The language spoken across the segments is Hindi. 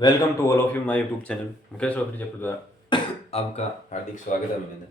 Welcome to all of you my YouTube channel Mukesh Rohtari Jaipur द्वारा आपका हार्दिक स्वागत है अभिनंदन।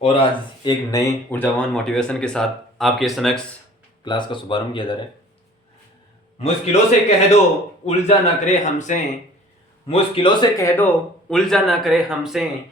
और आज एक नई ऊर्जावान मोटिवेशन के साथ आपके समक्ष क्लास का शुभारंभ किया जा रहा है। मुश्किलों से कह दो उलझा ना करे हमसे, मुश्किलों से कह दो उलझा ना करे हमसे,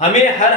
हमें हर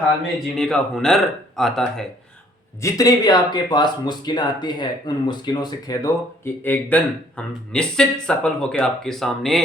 हाल में जीने का हुनर आता है। जितनी भी आपके पास मुश्किलें आती है उन मुश्किलों से कह दो कि एकदम हम निश्चित सफल होकर आपके सामने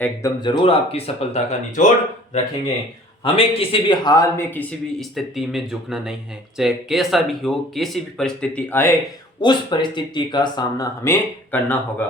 एकदम जरूर आपकी सफलता का निचोड़ रखेंगे। हमें किसी भी हाल में किसी भी स्थिति में झुकना नहीं है, चाहे कैसा भी हो, कैसी भी परिस्थिति आए उस परिस्थिति का सामना हमें करना होगा।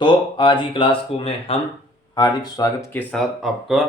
तो आज की क्लास को मैं हम हार्दिक स्वागत के साथ आपका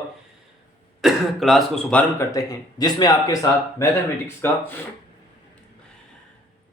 क्लास को शुभारंभ करते हैं, जिसमें आपके साथ मैथमेटिक्स का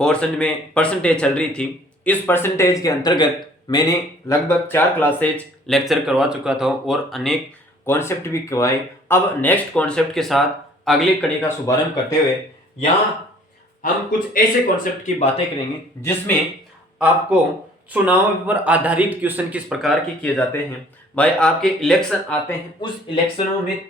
पोर्शन में परसेंटेज चल रही थी। इस परसेंटेज के अंतर्गत मैंने लगभग 4 क्लासेज लेक्चर करवा चुका था और अनेक कॉन्सेप्ट भी करवाए। अब नेक्स्ट कॉन्सेप्ट के साथ अगली कड़ी का शुभारंभ करते हुए यहाँ हम कुछ ऐसे कॉन्सेप्ट की बातें करेंगे जिसमें आपको चुनाव पर आधारित क्वेश्चन किस प्रकार के किए जाते हैं। भाई आपके इलेक्शन आते हैं, उस इलेक्शनों में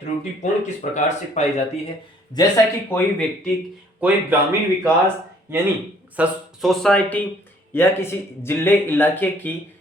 त्रुटिपूर्ण किस प्रकार से पाई जाती है। जैसा कि कोई व्यक्ति कोई ग्रामीण विकास यानी सोसाइटी या किसी जिले इलाके की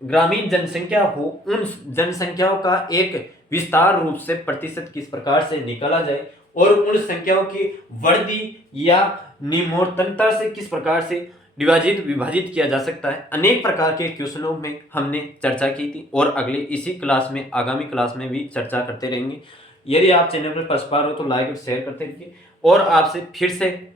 ग्रामीण जनसंख्या हो, उन जनसंख्याओं का एक विस्तार रूप से प्रतिशत किस प्रकार से निकाला जाए और उन संख्याओं की वृद्धि या निम्नता से किस प्रकार से विभाजित किया जा सकता है। अनेक प्रकार के क्वेश्चनों में हमने चर्चा की थी और अगले इसी क्लास में आगामी क्लास में भी चर्चा करते रहेंगे। यदि आप चैनल पर फर्स्ट बार हो तो लाइक और शेयर करते रहिए। और आपसे फिर से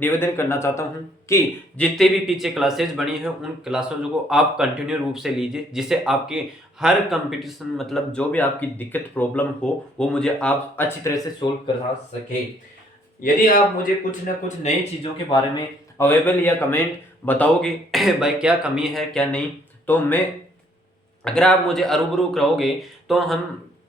निवेदन करना चाहता हूं कि जितने भी पीछे क्लासेज बनी है उन क्लासों को आप कंटिन्यू रूप से लीजिए, जिससे आपके हर कंपटीशन मतलब जो भी आपकी दिक्कत प्रॉब्लम हो वो मुझे आप अच्छी तरह से सोल्व करा सके। यदि आप मुझे कुछ ना कुछ नई चीज़ों के बारे में अवेलेबल या कमेंट बताओगे भाई क्या कमी है क्या नहीं, तो मैं अगर आप मुझे अरूबरू कराओगे तो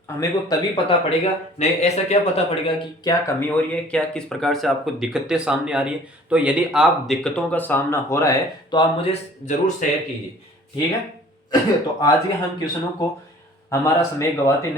हमें को तभी पता पड़ेगा। नहीं ऐसा क्या पता पड़ेगा कि क्या कमी हो रही है, क्या किस प्रकार से आपको दिक्कतें सामने आ रही है। तो यदि आप दिक्कतों का सामना हो रहा है तो आप मुझे जरूर शेयर कीजिए, ठीक है। तो आज के हम क्वेश्चनों को हमारा समय गवाते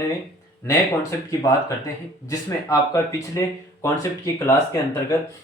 नए कॉन्सेप्ट की बात करते हैं, जिसमें आपका पिछले कॉन्सेप्ट की क्लास के अंतर्गत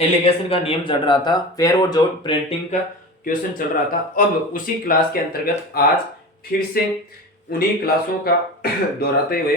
एलिगेशन का नियम चल रहा था, फेयर और जॉर्ज प्रिंटिंग का क्वेश्चन चल रहा था। अब उसी क्लास के अंतर्गत आज फिर से उन्हीं क्लासों का दोहराते हुए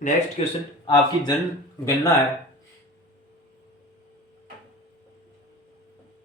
नेक्स्ट क्वेश्चन आपकी जनगणना है,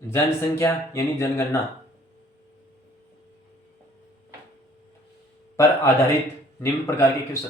जनसंख्या यानी जनगणना पर आधारित निम्न प्रकार के क्वेश्चन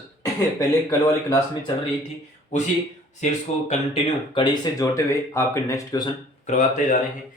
पहले कल वाली क्लास में चल रही थी, उसी सीरीज को कंटिन्यू कड़ी से जोड़ते हुए आपके नेक्स्ट क्वेश्चन करवाते जा रहे हैं।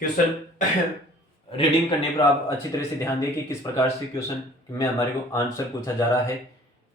क्वेश्चन रीडिंग करने पर आप अच्छी तरह से ध्यान दें कि किस प्रकार से क्वेश्चन में हमारे को आंसर पूछा जा रहा है,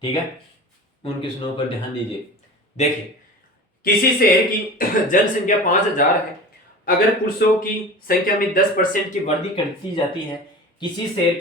ठीक है। उन क्वेश्चनों पर ध्यान दीजिए। देखिए, किसी शहर की जनसंख्या 5000 है, अगर पुरुषों की संख्या में 10% की वृद्धि करती जाती है, किसी शहर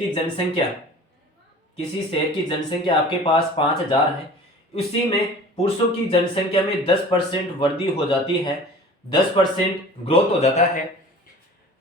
की जनसंख्या आपके पास 5000 है, उसी में पुरुषों की जनसंख्या में 10% वृद्धि हो जाती है, 10% ग्रोथ हो जाता है,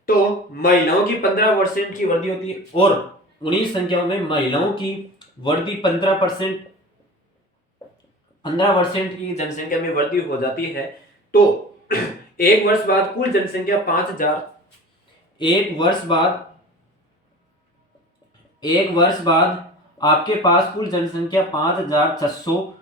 तो महिलाओं की 15% की वृद्धि होती है और उन्हीं संख्याओं में महिलाओं की वृद्धि 15% की जनसंख्या में वृद्धि हो जाती है। तो एक वर्ष बाद कुल जनसंख्या 5000, एक वर्ष बाद आपके पास कुल जनसंख्या 5600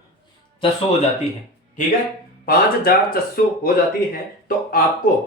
हो जाती है, ठीक है। 5600 हो जाती है तो आपको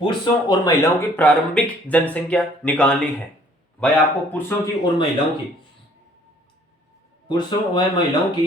पुरुषों और महिलाओं की प्रारंभिक जनसंख्या निकालनी है। भाई आपको पुरुषों और महिलाओं की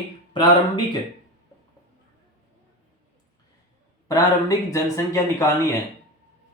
प्रारंभिक जनसंख्या निकालनी है,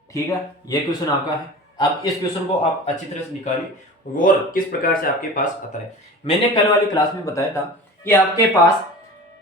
ठीक है। यह क्वेश्चन आपका है। अब इस क्वेश्चन को आप अच्छी तरह से निकालिए और किस प्रकार से आपके पास आता है। मैंने कल वाली क्लास में बताया था कि आपके पास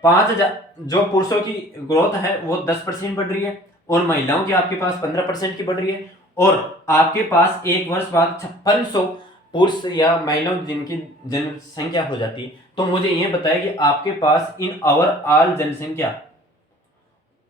5000 जो पुरुषों की ग्रोथ है वो 10% बढ़ रही है, और महिलाओं की आपके पास 15% की बढ़ रही है, और आपके पास एक वर्ष बाद 5600 पुरुष या महिलाओं जिनकी जनसंख्या हो जाती है। तो मुझे यह बताया कि आपके पास इन ओवरऑल जनसंख्या,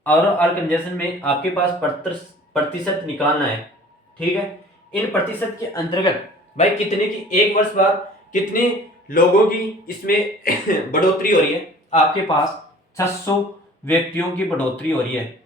ओवरऑल कंजेशन में आपके पास प्रतिशत निकालना है, ठीक है। इन प्रतिशत के अंतर्गत भाई कितने की एक वर्ष बाद कितने लोगों की इसमें बढ़ोतरी हो रही है, आपके पास 600 व्यक्तियों की बढ़ोतरी हो रही है,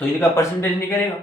तो इनका परसेंटेज निकलेगा।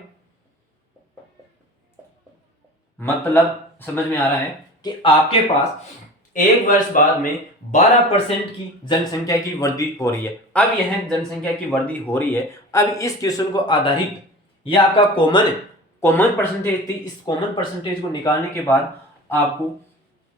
मतलब समझ में आ रहा है कि आपके पास एक वर्ष बाद में 12% की जनसंख्या की वृद्धि हो रही है। अब यह जनसंख्या की वृद्धि हो रही है, अब इस क्वेश्चन को आधारित यह आपका कॉमन परसेंटेज थी, इस कॉमन परसेंटेज को निकालने के बाद आपको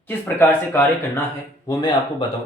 किस प्रकार से कार्य करना है वो मैं आपको बताऊं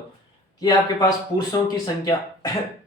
कि आपके पास पुरुषों की संख्या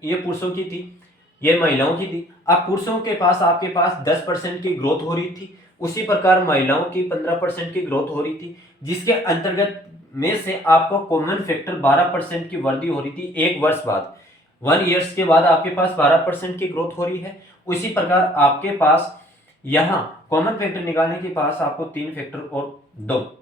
ये पुरुषों की थी, ये महिलाओं की थी। अब पुरुषों के पास आपके पास 10% की ग्रोथ हो रही थी, उसी प्रकार महिलाओं की 15% की ग्रोथ हो रही थी, जिसके अंतर्गत में से आपको कॉमन फैक्टर 12% की वृद्धि हो रही थी एक वर्ष बाद। 1 ईयर्स के बाद आपके पास 12% की ग्रोथ हो रही है। उसी प्रकार आपके पास यहां कॉमन फैक्टर निकालने के पास आपको 3 फैक्टर और 2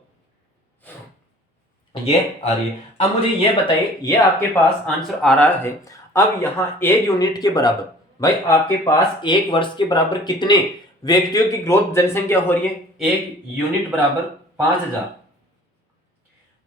ये आ रही है। अब मुझे ये बताइए, ये आपके पास आंसर आ रहा है। अब यहां एक यूनिट के बराबर भाई आपके पास एक वर्ष के बराबर कितने व्यक्तियों की ग्रोथ जनसंख्या हो रही है, एक यूनिट बराबर 5000,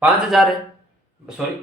5000 है, सॉरी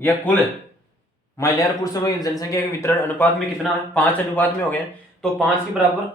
यह कुल महिला और पुरुषों में जनसंख्या के वितरण अनुपात में कितना है, 5 अनुपात में हो गया, तो 5 के बराबर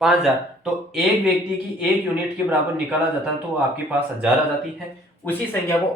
5000, तो एक व्यक्ति की एक यूनिट के बराबर निकाला जाता है तो आपके पास 1000 आ जाती है। उसी संख्या को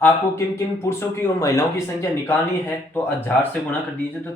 आपको किन किन पुरुषों की और महिलाओं की संख्या निकालनी है, तो 1000 से गुणा कर दीजिए तो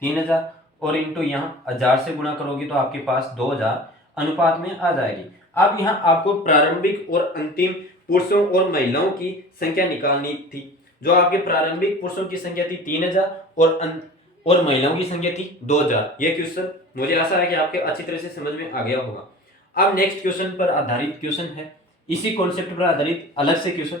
3000 और इंटू यहाँ 1000 से गुणा करोगे तो आपके पास 2000 अनुपात में आ जाएगी। अब यहाँ आपको प्रारंभिक और अंतिम पुरुषों और महिलाओं की संख्या निकालनी थी। जो आपके प्रारंभिक पुरुषों की संख्या थी 3000 और महिलाओं की संख्या थी 2000। ये क्वेश्चन मुझे आशा है कि आपके अच्छी तरह से समझ में आ गया होगा। अब नेक्स्ट क्वेश्चन पर आधारित क्वेश्चन है, इसी कॉन्सेप्ट पर आधारित अलग से क्वेश्चन।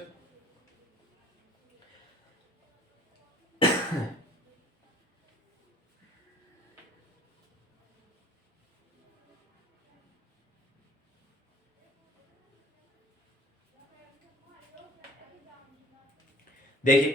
देखिए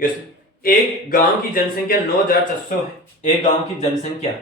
क्वेश्चन, एक गांव की जनसंख्या 9600 है, एक गांव की जनसंख्या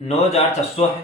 9600 है,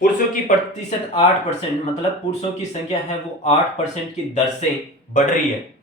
पुरुषों की प्रतिशत 8%, मतलब पुरुषों की संख्या है वो 8% की दर से बढ़ रही है,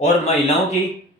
और महिलाओं की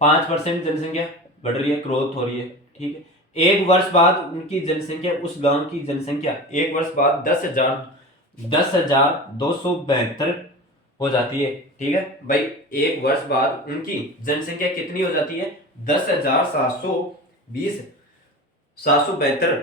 5% जनसंख्या बढ़ रही है, ग्रोथ हो रही है, ठीक है। एक वर्ष बाद उनकी जनसंख्या, उस गांव की जनसंख्या एक वर्ष बाद 10,272 हो जाती है, ठीक है भाई। एक वर्ष बाद उनकी जनसंख्या कितनी हो जाती है, 10,772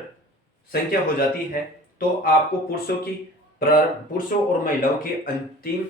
संख्या हो जाती है। तो आपको पुरुषों और महिलाओं की अंतिम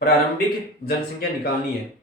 प्रारंभिक जनसंख्या निकालनी है,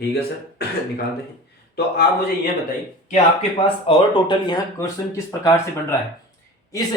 ठीक है सर। निकालते हैं। तो आप मुझे यह बताइए कि आपके पास और टोटल यहाँ क्वेश्चन किस प्रकार से बन रहा है। इस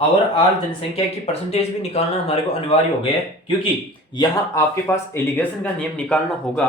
ओवरऑल जनसंख्या की परसेंटेज भी निकालना हमारे को अनिवार्य हो गया है, क्योंकि यहाँ आपके पास एलिगेशन का नियम निकालना होगा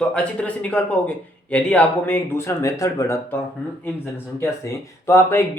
तो अच्छी तरह से निकाल पाओगे। यदि आपको मैं एक दूसरा मेथड बताता हूँ इन जनसंख्या से, तो आपका एक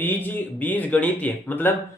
बीज गणितीय मतलब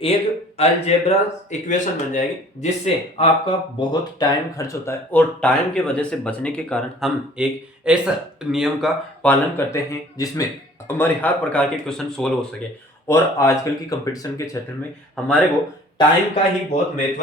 एक अलजेब्रा इक्वेशन बन जाएगी, जिससे आपका बहुत टाइम खर्च होता है, और टाइम के वजह से बचने के कारण हम एक ऐसा नियम का पालन करते हैं जिसमें हमारे हर प्रकार के क्वेश्चन सोल्व हो सके। और आजकल की कंपटीशन के क्षेत्र में हमारे को टाइम का ही बहुत महत्व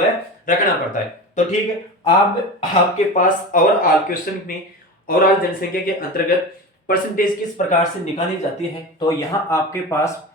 रखना पड़ता है। तो ठीक है, आपके पास ओवरऑल क्वेश्चन में ओवरऑल जनसंख्या के अंतर्गत परसेंटेज किस प्रकार से निकाली जाती है, तो यहाँ आपके पास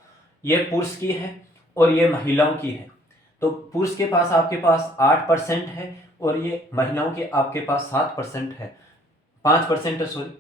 ये पुरुष की है और ये महिलाओं की है। तो पुरुष के पास आपके पास 8% है और ये महिलाओं के आपके पास 7% है, 5% है, सॉरी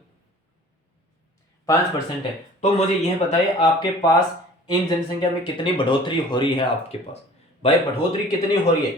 5% है। तो मुझे यह बताइए आपके पास इन जनसंख्या में कितनी बढ़ोतरी हो रही है। आपके पास भाई बढ़ोतरी कितनी हो रही है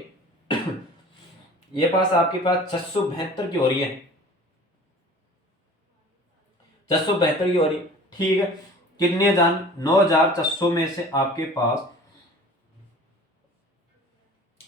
ये पास आपके पास 672 की हो रही है, 472 की हो रही है, ठीक है। कितने जान 9400 में से आपके पास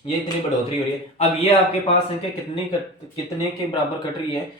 ये इतनी बढ़ोतरी हो रही है। अब ये आपके पास संख्या कितने के बराबर कट रही है?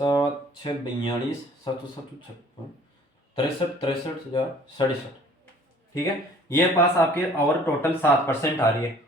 7 6 42 7 7 56 63 63 67, ठीक है। ये पास आपके और टोटल 7% आ रही है,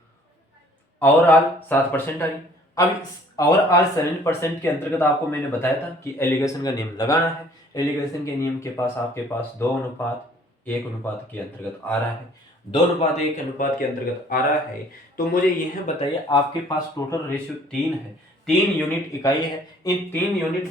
ओवरऑल 7% आ रही है। अब ओवरऑल 7% के अंतर्गत आपको मैंने बताया था कि एलिगेशन का नियम लगाना है। एलिगेशन के नियम के पास आपके पास 2:1 अनुपात के अंतर्गत आ रहा है, 2:1 अनुपात के अंतर्गत आ रहा है। तो मुझे यह बताइए, आपके पास टोटल रेशियो 3 है, 3 यूनिट इकाई है। इन 3 यूनिट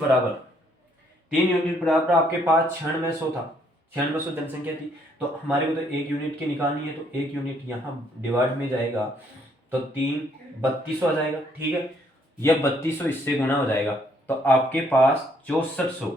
बराबर आपके पास 9600 था, 9600 जनसंख्या थी। तो हमारे को तो 1 यूनिट की निकालनी है, तो 1 यूनिट यहाँ डिवाइड में जाएगा तो 3 3200 आ जाएगा, ठीक है। यह 3200 इससे गुना हो जाएगा, तो आपके पास 6400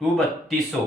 3200,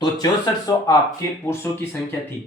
तो 6400 आपके पुरुषों की संख्या थी।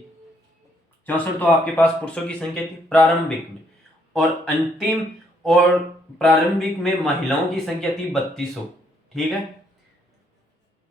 64 तो आपके पास पुरुषों की संख्या थी प्रारंभिक में, और अंतिम और प्रारंभिक में महिलाओं की संख्या थी 3200, ठीक है।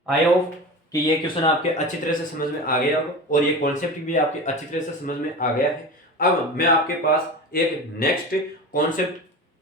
आई होप कि ये क्वेश्चन आपके अच्छी तरह से समझ में आ गया हो और ये कॉन्सेप्ट भी आपके अच्छी तरह से समझ में आ गया है। अब मैं आपके पास एक नेक्स्ट कॉन्सेप्ट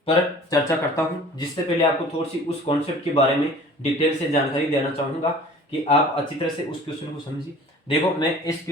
पर चर्चा करता हूं, जिससे पहले आपको थोड़ी सी उस कॉन्सेप्ट के बारे में डिटेल से जानकारी देना चाहूंगा कि आप अच्छी तरह से उस क्वेश्चन को समझिए। देखो, मैं इस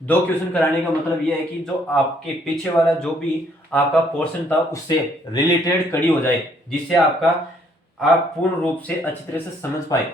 दो क्वेश्चन कराने का मतलब यह है कि जो आपके पीछे वाला जो भी आपका पोर्शन था उससे रिलेटेड कड़ी हो जाए, जिससे आप पूर्ण रूप से अच्छी तरह से समझ पाए,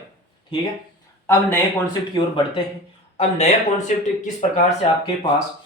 ठीक है। अब नए कॉन्सेप्ट की ओर बढ़ते हैं। अब नया कॉन्सेप्ट किस प्रकार से आपके पास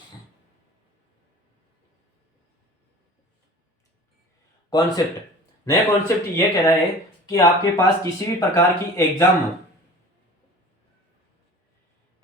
नया कॉन्सेप्ट यह कह रहा है कि आपके पास किसी भी प्रकार की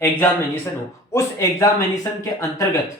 एग्जामिनेशन हो, उस एग्जामिनेशन के अंतर्गत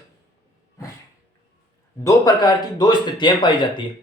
दो प्रकार की दो स्थितियां पाई जाती है।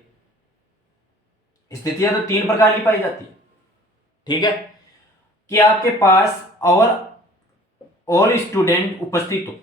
स्थितियां तो 3 प्रकार की पाई जाती है, ठीक है, कि आपके पास और स्टूडेंट उपस्थित हो,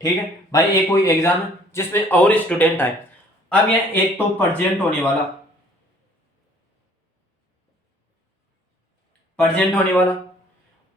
ठीक है भाई। एक कोई एग्जाम है जिसमें और स्टूडेंट आए। अब यह एक तो प्रेजेंट होने वाला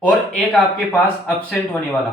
और एक आपके पास एब्सेंट होने वाला।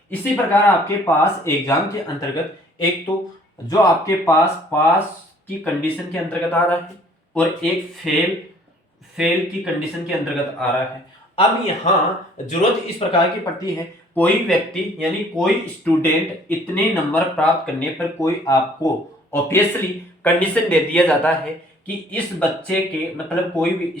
इसी प्रकार आपके पास एग्जाम के अंतर्गत एक तो जो आपके पास की कंडीशन के अंतर्गत आ रहा है और एक फेल की कंडीशन के अंतर्गत आ रहा है। अब यहां जरूरत इस प्रकार की पड़ती है, कोई व्यक्ति यानी कोई स्टूडेंट इतने नंबर प्राप्त करने पर कोई आपको ऑब्वियसली कंडीशन दे दिया जाता है कि इस बच्चे के मतलब कोई भी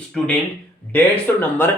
स्टूडेंट 150 नंबर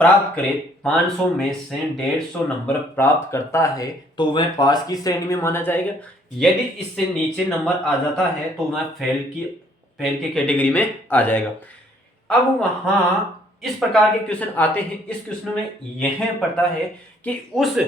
प्राप्त करे, 500 में से 150 नंबर प्राप्त करता है तो वह पास की श्रेणी में माना जाएगा। यदि इससे नीचे नंबर आ जाता है तो वह फेल की कैटेगरी में आ जाएगा। अब वहां इस प्रकार के क्वेश्चन आते हैं। इस क्वेश्चन में यह पड़ता है कि उस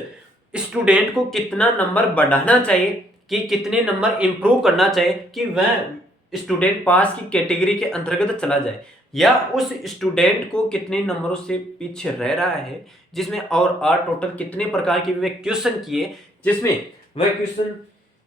स्टूडेंट को कितना नंबर बढ़ाना चाहिए, कि कितने नंबर इंप्रूव करना चाहिए कि वह स्टूडेंट पास की कैटेगरी के अंतर्गत चला जाए, या उस स्टूडेंट को कितने नंबरों से पीछे रह रहा है, जिसमें और आर टोटल कितने प्रकार के वे क्वेश्चन किए, जिसमें वह क्वेश्चन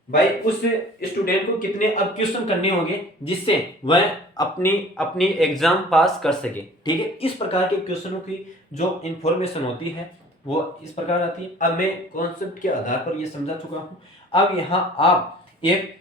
भाई उस स्टूडेंट को कितने अब क्वेश्चन करने होंगे जिससे वह अपनी एग्जाम पास कर सके, ठीक है। इस प्रकार के क्वेश्चनों की जो इंफॉर्मेशन होती है वो इस प्रकार आती है। अब मैं कॉन्सेप्ट के आधार पर ये समझा चुका हूं। अब यहाँ आप एक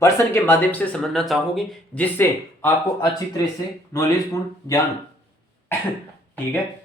पर्सन के माध्यम से समझना चाहोगे जिससे आपको अच्छी तरह से नॉलेजपूर्ण ज्ञान ठीक है।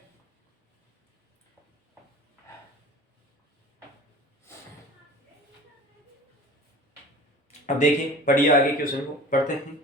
अब देखिए, पढ़िए आगे क्वेश्चन को पढ़ते हैं।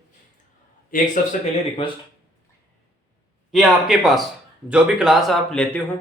एक सबसे पहले रिक्वेस्ट कि आपके पास जो भी क्लास आप लेते हो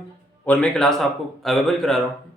और मैं क्लास आपको अवेलेबल करा रहा हूँ,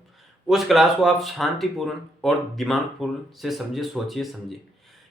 उस क्लास को आप शांतिपूर्ण और दिमागपूर्ण से समझिए, सोचिए, समझिए।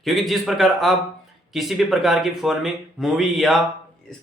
क्योंकि जिस प्रकार आप किसी भी प्रकार की फोन में मूवी या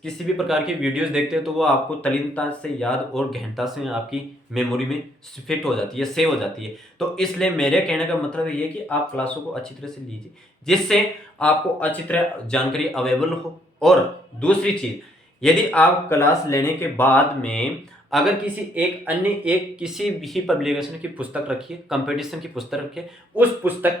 किसी भी प्रकार की वीडियोस देखते हैं तो वो आपको तल्लीनता से याद और गहनता से आपकी मेमोरी में फिट हो जाती है, सेव हो जाती है। तो इसलिए मेरे कहने का मतलब ये है कि आप क्लासों को अच्छी तरह से लीजिए जिससे आपको अच्छी तरह जानकारी अवेलेबल हो। और दूसरी चीज, यदि आप क्लास लेने के बाद में अगर किसी भी पब्लिकेशन की पुस्तक रखिए, कंपटीशन की पुस्तक रखिए, उस पुस्तक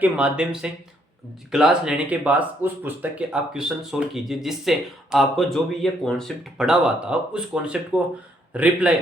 के माध्यम से क्लास लेने के बाद उस पुस्तक के आप क्वेश्चन सोल्व कीजिए, जिससे आपको जो भी ये कॉन्सेप्ट पढ़ा हुआ था उस कॉन्सेप्ट को रिप्लाई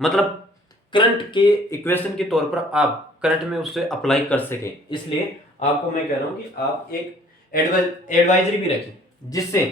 मतलब करंट के इक्वेशन के तौर पर आप करंट में उससे अप्लाई कर सकें। इसलिए आपको मैं कह रहा हूँ कि आप एक एडवाइजरी भी रखें, जिससे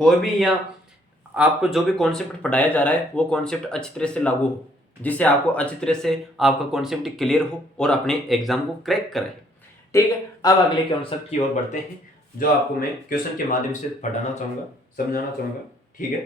कोई भी या आपको जो भी कॉन्सेप्ट पढ़ाया जा रहा है वो कॉन्सेप्ट अच्छी तरह से लागू हो, जिससे आपको अच्छी तरह से आपका कॉन्सेप्ट क्लियर हो और अपने एग्जाम को क्रैक करें। ठीक है, अब अगले कॉन्सेप्ट की ओर बढ़ते हैं, जो आपको मैं क्वेश्चन के माध्यम से पढ़ाना चाहूंगा, समझाना चाहूंगा। ठीक है।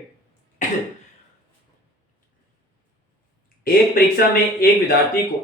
एक परीक्षा में एक विद्यार्थी को,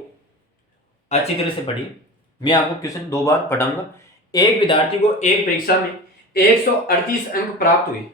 अच्छी तरह से पढ़िए, मैं आपको क्वेश्चन 2 बार पढ़ाऊंगा। एक विद्यार्थी को एक परीक्षा में 138 अंक प्राप्त हुए।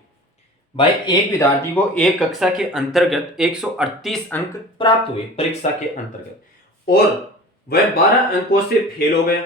भाई एक विद्यार्थी को एक कक्षा के अंतर्गत 138 अंक प्राप्त हुए परीक्षा के अंतर्गत, और वह 12 अंकों से फेल हो गया।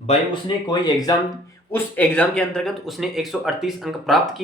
भाई उसने कोई एग्जाम, उस एग्जाम के अंतर्गत उसने 138 अंक प्राप्त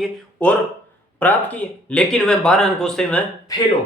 किए, लेकिन वह 12 अंकों से वह फेल हो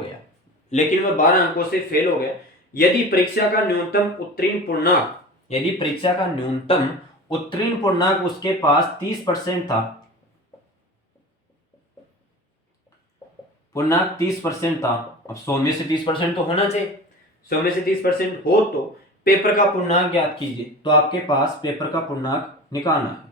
गया, यदि परीक्षा का न्यूनतम उत्तीर्ण पूर्णांक उसके पास 30% था, पूर्णांक 30% था। अब 100 में से 30% तो होना चाहिए, 100 में से 30% हो तो पेपर का पूर्णांक ज्ञात कीजिए। तो आपके पास पेपर का पूर्णांक निकालना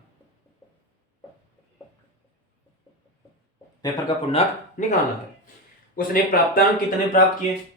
है, उसने प्राप्तांक कितने प्राप्त किए?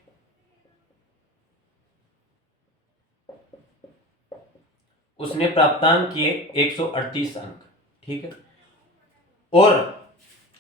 उसने प्राप्तांक किए 138 अंक। ठीक है, और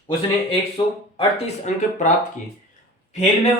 उसने 138 अंक प्राप्त किए। फेल में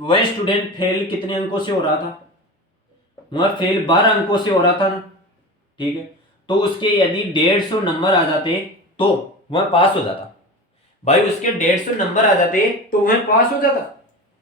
वह स्टूडेंट फेल कितने अंकों से हो रहा था? वह फेल 12 अंकों से हो रहा था ना। ठीक है, तो उसके यदि 150 नंबर आ जाते तो वह पास हो जाता। भाई उसके 150 नंबर आ जाते तो वह पास हो जाता।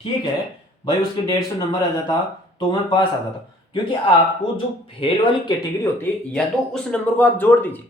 ठीक है भाई, उसके 150 नंबर आ जाता तो वह पास आ जाता, क्योंकि आपको जो फेल वाली कैटेगरी होती है, या तो उस नंबर को आप जोड़ दीजिए,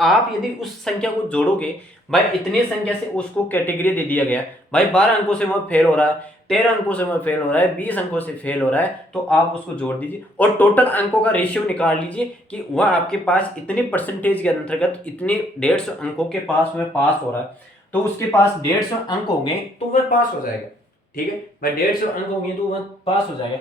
आप यदि उस संख्या को जोड़ोगे, भाई इतने संख्या से उसको कैटेगरी दे दिया गया, भाई 12 अंकों से वह फेल हो रहा है, 13 अंकों से वह फेल हो रहा है, 20 अंकों से फेल हो रहा है, तो आप उसको जोड़ दीजिए और टोटल अंकों का रेशियो निकाल लीजिए कि वह आपके पास इतने परसेंटेज के अंतर्गत इतने 150 अंकों के पास वह पास हो रहा है, तो उसके पास 150 अंक होंगे तो वह पास हो जाएगा। ठीक है भाई, 150 अंक होंगे तो वह पास हो जाएगा।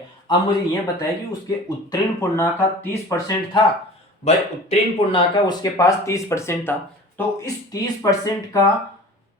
अब मुझे यह बताया कि उसके उत्तीर्ण पूर्णांक का 30% था। भाई उत्तीर्ण पूर्णांक का उसके पास 30% था, तो इस 30% का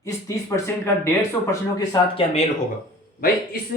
150 प्रश्नों के साथ क्या मेल होगा? भाई इस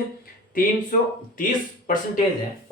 330 परसेंटेज है,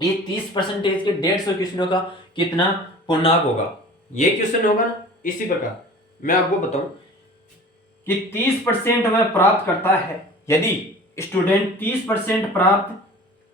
ये 30% के 150 क्वेश्चनों का कितना पूर्णांक होगा? ये क्वेश्चन होगा ना। इसी प्रकार मैं आपको बताऊं कि 30% वह प्राप्त करता है, यदि स्टूडेंट 30% प्राप्त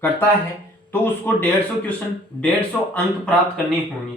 करता है तो उसको 150 क्वेश्चन 150 अंक प्राप्त करने होंगे।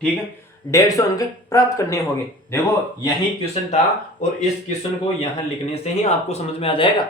ठीक है, 150 अंक प्राप्त करने होंगे। देखो यही क्वेश्चन था, और इस क्वेश्चन को यहां लिखने से ही आपको समझ में आ जाएगा।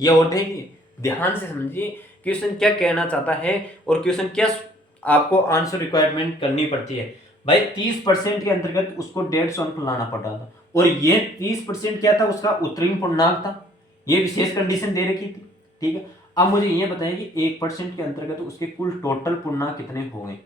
ये और देखिए, ध्यान से समझिए क्वेश्चन क्या कहना चाहता है और क्वेश्चन क्या आपको आंसर रिक्वायरमेंट करनी पड़ती है। भाई 30% के अंतर्गत उसको 150 अंक लाना पड़ रहा था, और ये 30% क्या था? उसका उत्तीर्ण पूर्णांक था। ये विशेष कंडीशन दे रखी थी। ठीक है, अब मुझे ये बताएं कि 1% के अंतर्गत उसके कुल टोटल पूर्णांक कितने होंगे?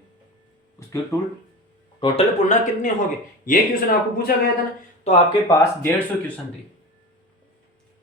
उसके टोटल पूर्णांक कितने होंगे? ये क्वेश्चन आपको पूछा गया था ना, तो आपके पास 150 क्वेश्चन थे।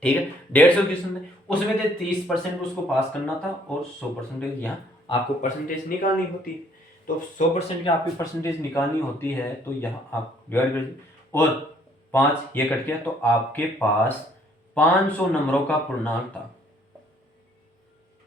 ठीक है, 150 क्वेश्चन थे, उसमें से 30% उसको पास करना था और 100% यहाँ आपको परसेंटेज निकालनी होती है। तो 100% की आपकी परसेंटेज निकालनी होती है, तो यहाँ आप डिवाइड कर दीजिए, और 5 ये कट गया, तो आपके पास 500 नंबरों का पूर्णांक था।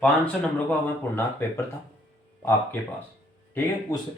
500 नंबरों का वह पूर्णांक पेपर था आपके पास। ठीक है, उस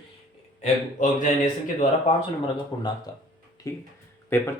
ऑर्गेनाइजेशन के द्वारा 500 नंबर का पूर्णांक था। ठीक, पेपर।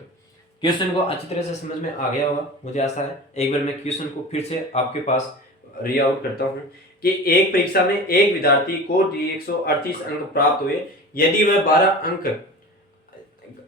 क्वेश्चन को अच्छी तरह से समझ में आ गया होगा, मुझे आशा है। एक बार मैं क्वेश्चन को फिर से आपके पास री आउट करता हूं कि एक परीक्षा में एक विद्यार्थी को 138 अंक प्राप्त हुए, यदि वह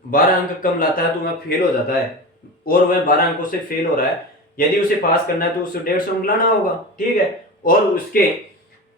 12 अंक कम लाता है तो वह फेल हो जाता है, और वह 12 अंकों से फेल हो रहा है। यदि उसे पास करना है तो उसे 150 अंक लाना होगा। ठीक है, और उसके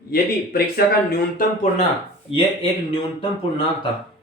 यदि परीक्षा का न्यूनतम पूर्णांक, यह एक न्यूनतम पूर्णांक था,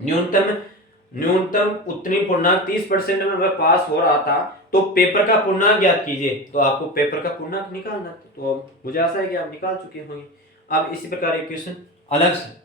न्यूनतम उत्तीर्ण पूर्णांक 30% में वह पास हो रहा था, तो पेपर का पूर्णांक ज्ञात कीजिए। तो आपको पेपर का पूर्णांक निकालना था, तो मुझे आशा है कि आप निकाल चुके होंगे। अब इसी प्रकार एक क्वेश्चन अलग से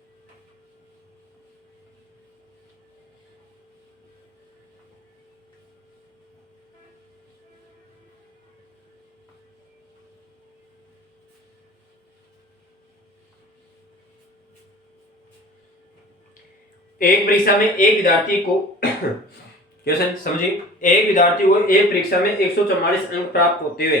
एक परीक्षा में एक विद्यार्थी को क्वेश्चन समझिए, एक विद्यार्थी को एक परीक्षा में 144 अंक प्राप्त होते हुए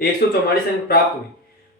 144 अंक प्राप्त हुए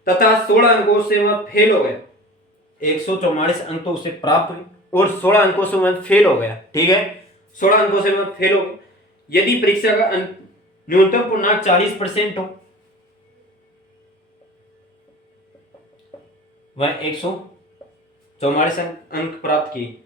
तथा 16 अंकों से वह फेल हो गया। 144 अंक तो उसे प्राप्त हुए और 16 अंकों से वह फेल हो गया। ठीक है, 16 अंकों से वह फेल हो गया। यदि परीक्षा का न्यूनतम पूर्णांक 40% हो, वह 144 अंक प्राप्त किए।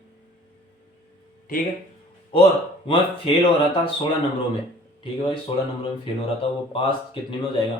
ठीक है, और वह फेल हो रहा था 16 नंबरों में। ठीक है भाई, 16 नंबरों में फेल हो रहा था। वो पास कितने में हो जाएगा?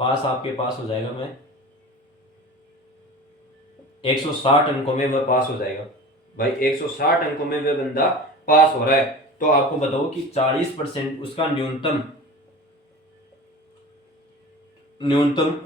पास आपके पास हो जाएगा मैं 160 अंकों में वह पास हो जाएगा। भाई 160 अंकों में वह बंदा पास हो रहा है। तो आपको बताओ कि 40% उसका न्यूनतम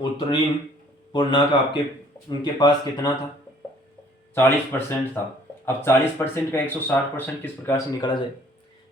उत्तीर्ण पूर्णांक आपके उनके पास कितना था? 40% था। अब 40% का 160% किस प्रकार से निकाला जाए?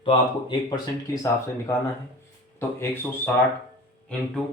तो आपको 1% के हिसाब से निकालना है। तो 160 इंटू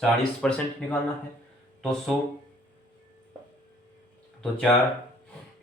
40% निकालना है तो 100, तो 4,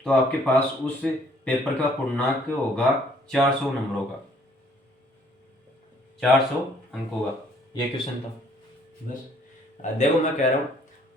तो आपके पास उस पेपर का पूर्णांक होगा 400 नंबरों का, 400 अंक होगा। ये क्वेश्चन था। बस देखो मैं कह रहा हूँ,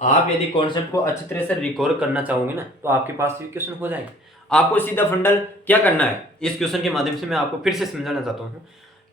आप यदि कॉन्सेप्ट को अच्छी तरह से रिकॉर्ड करना चाहोगे ना तो आपके पास ये क्वेश्चन हो जाएंगे। आपको सीधा फंडल क्या करना है, इस क्वेश्चन के माध्यम से मैं आपको फिर से समझाना चाहता हूँ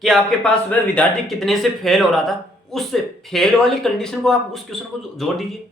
कि आपके पास वह विद्यार्थी कितने से फेल हो रहा था, उस फेल वाली कंडीशन को आप उस क्वेश्चन को जोड़ दीजिए।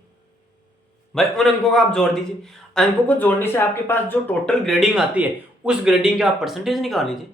भाई उन अंकों को आप जोड़ दीजिए। अंकों को जोड़ने से आपके पास जो टोटल ग्रेडिंग आती है उस ग्रेडिंग के आप परसेंटेज निकाल लीजिए।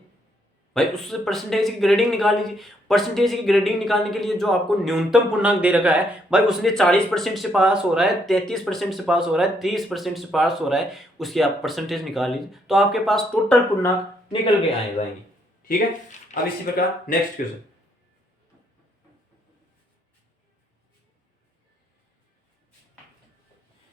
भाई उस परसेंटेज की ग्रेडिंग निकाल लीजिए। परसेंटेज की ग्रेडिंग निकालने के लिए जो आपको न्यूनतम पूर्णांक दे रखा है, भाई उसने 40% से पास हो रहा है, 33% से पास हो रहा है, 30% से पास हो रहा है, उसकी आप परसेंटेज निकाल लीजिए तो आपके पास टोटल पूर्णांक निकल के आए जाएंगे। ठीक है, अब इसी प्रकार नेक्स्ट क्वेश्चन।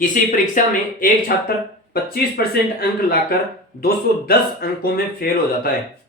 किसी परीक्षा में एक छात्र 25% अंक लाकर 210 अंकों में फेल हो जाता है।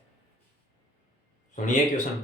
सुनिए क्वेश्चन।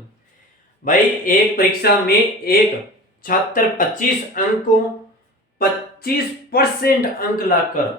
भाई एक परीक्षा में एक छात्र 25% अंक लाकर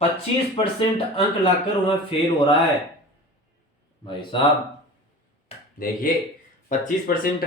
25% अंक लाकर वह फेल हो रहा है। भाई साहब देखिए, 25%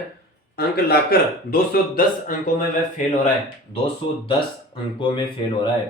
अंक लाकर 210 अंकों में वह फेल हो रहा है। 210 अंकों में फेल हो रहा है,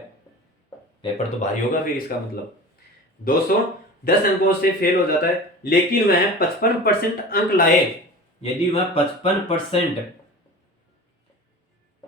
पेपर तो भारी होगा फिर इसका मतलब। 210 अंकों से फेल हो जाता है, लेकिन वह 55% अंक लाए। यदि वह 55%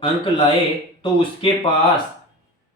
अंक लाए तो उसके पास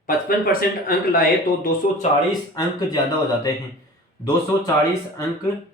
55% अंक लाए तो 240 अंक ज्यादा हो जाते हैं। 240 अंक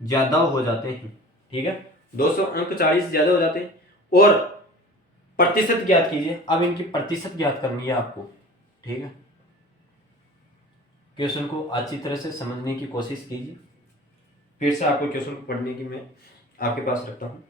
ज्यादा हो जाते हैं। ठीक है, 200 अंक 40 ज्यादा हो जाते हैं। और प्रतिशत ज्ञात कीजिए। अब इनकी प्रतिशत ज्ञात करनी है आपको। ठीक है, क्वेश्चन को अच्छी तरह से समझने की कोशिश कीजिए। फिर से आपको क्वेश्चन को पढ़ने की मैं आपके पास रखता हूं।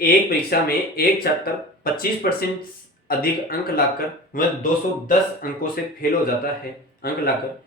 एक परीक्षा में एक छात्र 25% अधिक अंक लाकर वह 210 अंकों से फेल हो जाता है अंक लाकर,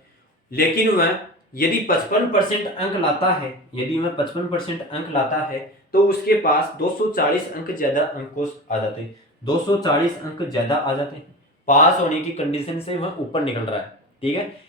लेकिन वह यदि 55% अंक लाता है, यदि वह 55% अंक लाता है तो उसके पास 240 अंक ज्यादा अंकों आ जाते हैं। 240 अंक ज्यादा आ जाते हैं, पास होने की कंडीशन से वह ऊपर निकल रहा है। ठीक है,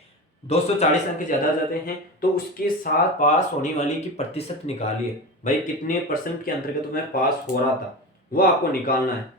240 अंक ज्यादा आ जाते हैं तो उसके साथ पास होने वाली की प्रतिशत निकालिए। भाई कितने परसेंट के अंतर्गत मैं पास हो रहा था वो आपको निकालना है।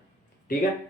ठीक है,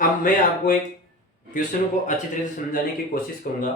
अब मैं आपको एक क्वेश्चन को अच्छी तरह से समझाने की कोशिश करूंगा।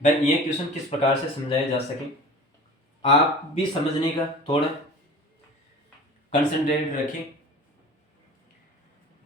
भाई ये क्वेश्चन किस प्रकार से समझाया जा सके, आप भी समझने का थोड़ा कंसंट्रेट रखें।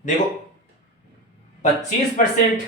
देखो 25%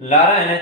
ला रहा है ना,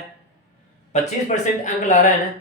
25% अंक ला रहा है ना,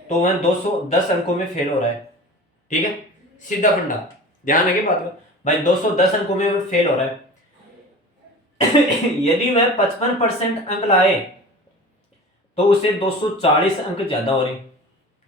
तो वह 210 अंकों में फेल हो रहा है। ठीक है, सीधा फंडा, ध्यान रखिए बात का। भाई 210 अंकों में वह फेल हो रहा है। यदि वह 55% अंक लाए तो उसे 240 अंक ज्यादा हो रहे,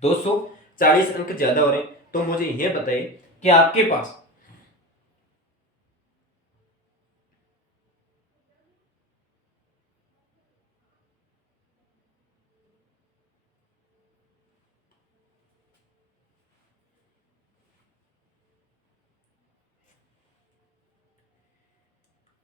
240 अंक ज्यादा हो रहे। तो मुझे यह बताइए कि आपके पास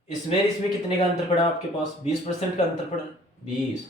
इसमें कितने का अंतर पड़ा आपके पास? 20% का अंतर पड़ा। 20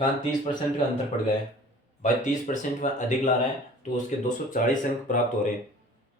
कहाँ 30% का अंतर पड़ गया है भाई। 30% में अधिक ला रहा है तो उसके 240 अंक प्राप्त हो रहे हैं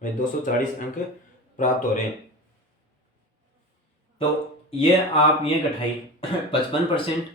भाई, 240 अंक प्राप्त हो रहे हैं। तो ये आप ये घटाई 55%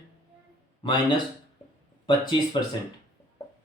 माइनस 25%,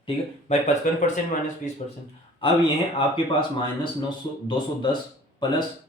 ठीक है भाई। 55% माइनस 20%। अब ये है आपके पास माइनस 210 प्लस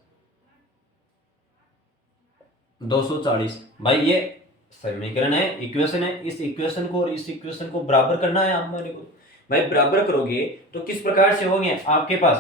240 भाई, ये समीकरण है, इक्वेशन है। इस इक्वेशन को और इस इक्वेशन को बराबर करना है हमारे को भाई। बराबर करोगे तो किस प्रकार से होंगे आपके पास?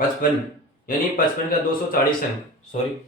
55 यानी 55 का 240 अंक, सॉरी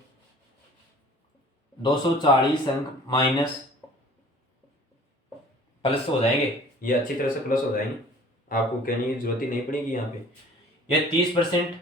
240 अंक माइनस प्लस हो जाएंगे, ये अच्छी तरह से प्लस हो जाएंगे, आपको कहने की जरूरत ही नहीं पड़ेगी यहाँ पे। ये 30%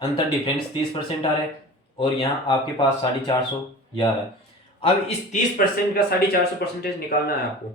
अंतर, डिफरेंस 30% आ रहा है और यहाँ आपके पास 450 ये आ रहा है। अब इस 30% का 450 परसेंटेज निकालना है आपको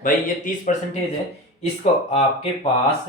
भाई। ये 30% है, इसको आपके पास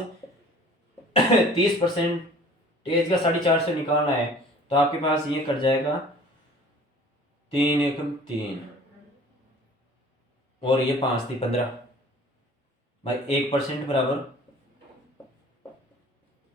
30% का 450 निकालना है तो आपके पास ये कट जाएगा 3 एकम 3 और ये 5 थी 15 भाई। 1% बराबर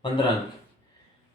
15 अंक।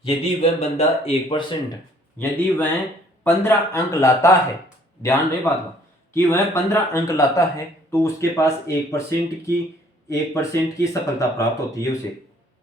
यदि वह बंदा 1%, यदि वह 15 अंक लाता है, ध्यान रहे बात का, कि वह 15 अंक लाता है तो उसके पास 1% की सफलता प्राप्त होती है उसे,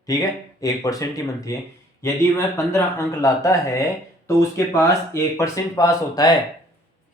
ठीक है। 1% ही बनती है। यदि वह 15 अंक लाता है तो उसके पास 1% पास होता है,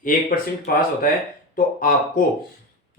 1% पास होता है। तो आपको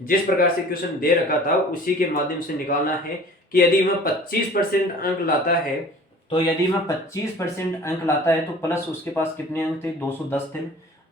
जिस प्रकार से क्वेश्चन दे रखा था उसी के माध्यम से निकालना है कि यदि वह 25% अंक लाता है, तो यदि वह 25% अंक लाता है तो प्लस उसके पास कितने अंक थे? 210 थे,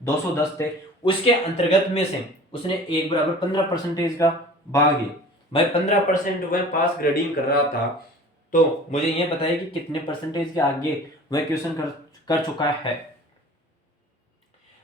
210 थे। उसके अंतर्गत में से उसने 1 बराबर 15% का भाग दिया भाई। 15% वह पास ग्रेडिंग कर रहा था, तो मुझे ये बताइए कि कितने परसेंटेज के आगे वह क्वेश्चन कर चुका है।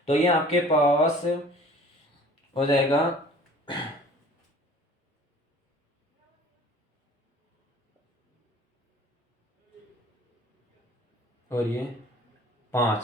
तो ये आपके पास हो जाएगा और ये 5,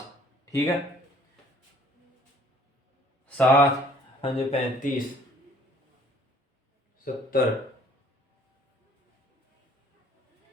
ठीक है। 7 35 70,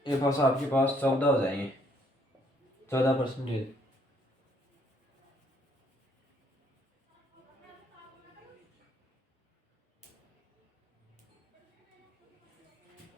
ये पास आपके पास 14 हो जाएंगे, 14%।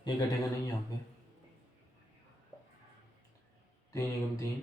ये कटेगा नहीं यहाँ पे, 3 एकम 3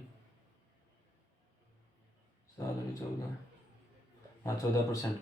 7 और 14, हाँ 14%।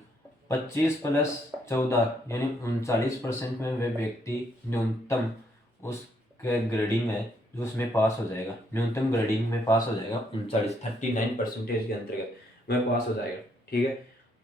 25 प्लस 14 यानी 39% में वह व्यक्ति न्यूनतम उसके ग्रेडिंग में जो उसमें पास हो जाएगा, न्यूनतम ग्रेडिंग में पास हो जाएगा। 39 के अंतर्गत वह पास हो जाएगा, ठीक है।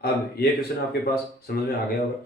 अब ये क्वेश्चन आपके पास समझ में आ गया होगा।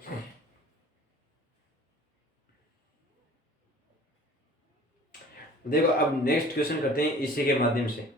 देखो अब नेक्स्ट क्वेश्चन करते हैं इसी के माध्यम से।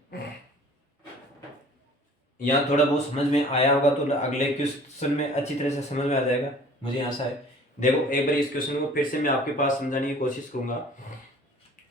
यहाँ थोड़ा बहुत समझ में आया होगा तो अगले क्वेश्चन में अच्छी तरह से समझ में आ जाएगा, मुझे आशा है। देखो एक बार इस क्वेश्चन को फिर से मैं आपके पास समझाने की कोशिश करूंगा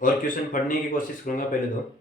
और क्वेश्चन पढ़ने की कोशिश करूंगा पहले तो।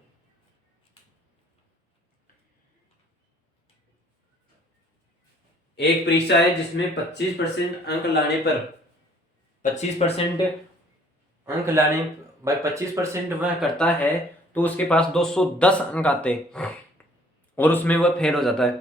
एक परीक्षा है जिसमें 25% अंक लाने पर 25% अंक लाने भाई 25% वह करता है तो उसके पास 210 अंक आते हैं और उसमें वह फेल हो जाता है,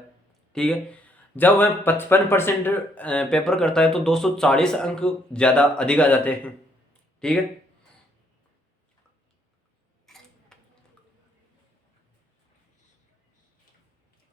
ठीक है। जब वह 55% पेपर करता है तो 240 अंक ज्यादा अधिक आ जाते हैं, ठीक है।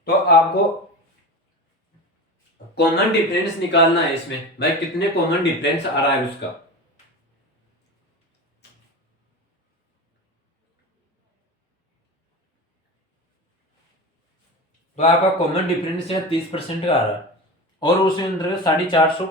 तो आपको कॉमन डिफरेंस निकालना है इसमें भाई, कितने कॉमन डिफरेंस आ रहा है उसका। तो आपका कॉमन डिफरेंस है 30% का आ रहा है और उसके अंदर 450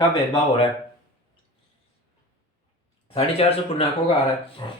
का भेदभाव हो रहा है, 450 पूर्णांकों का आ रहा है।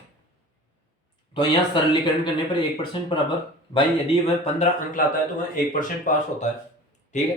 तो यहाँ सरलीकरण करने पर 1% बराबर भाई, यदि वह 15 अंक लाता है तो वह 1% पास होता है, ठीक है।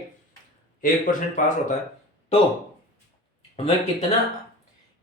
1% पास होता है तो वह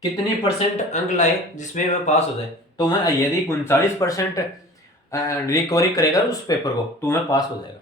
कितने परसेंट अंक लाए जिसमें वह पास हो जाए। तो वह यदि 39% रिकवरी करेगा उस पेपर को तो वह पास हो जाएगा,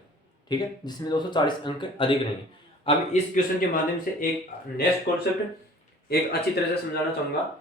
ठीक है, जिसमें 240 अंक अधिक रहेंगे। अब इस क्वेश्चन के माध्यम से एक नेक्स्ट कॉन्सेप्ट एक अच्छी तरह से समझाना चाहूंगा।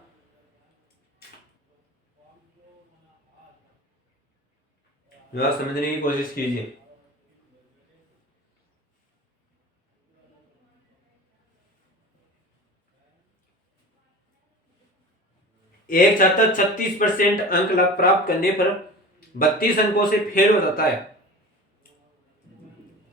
जरा समझने की कोशिश कीजिए। एक छात्र 36% अंक प्राप्त करने पर 32 अंकों से फेल हो जाता है।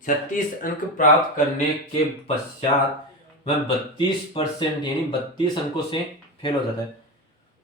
36 अंक प्राप्त करने के पश्चात वह 32% यानी 32 अंकों से फेल हो जाता है।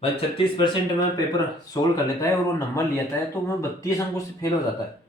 भाई 36% में पेपर सोल्व कर लेता है और वो नंबर ले आता है, तो वह 32 अंकों से फेल हो जाता है।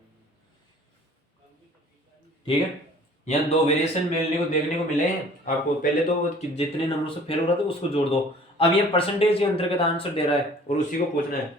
ठीक है, यहाँ दो वेरिएशन मिलने को देखने को मिले हैं आपको। पहले तो जितने नंबरों से फेल हो रहा था उसको जोड़ दो। अब ये परसेंटेज के अंतर्गत आंसर दे रहा है और उसी को पूछना है।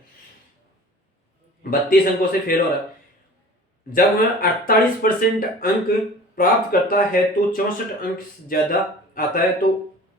32 अंकों से फेल हो रहा है। जब वह 48% अंक प्राप्त करता है तो 64 अंक ज्यादा आता है, तो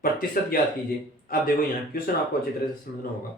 प्रतिशत ज्ञात कीजिए। अब देखो यहाँ क्वेश्चन आपको अच्छी तरह से समझना होगा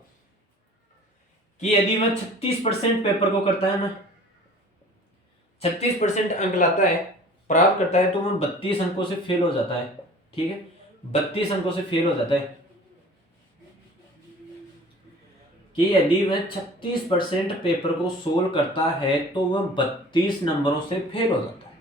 कि यदि वह 36% पेपर को करता है ना, 36% अंक लाता है, प्राप्त करता है, तो वह 32 अंकों से फेल हो जाता है। ठीक है, 32 अंकों से फेल हो जाता है कि यदि वह 36% पेपर को सोल्व करता है तो वह 32 नंबरों से फेल हो जाता है।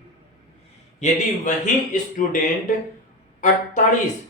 यदि वही स्टूडेंट 48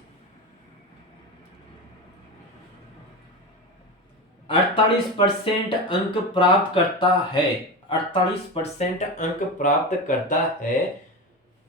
48% अंक प्राप्त करता है, 48% अंक प्राप्त करता है,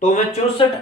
तो वह 64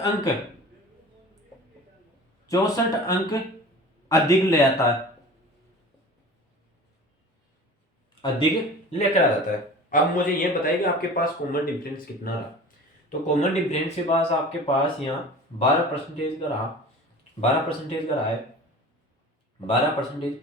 अंक अधिक ले आता है, अधिक लेकर आ जाता है। अब मुझे यह बताइए कि आपके पास कॉमन डिफरेंस कितना रहा। तो कॉमन डिफरेंस के पास आपके पास यहाँ 12% का रहा, 12% का रहा है। 12%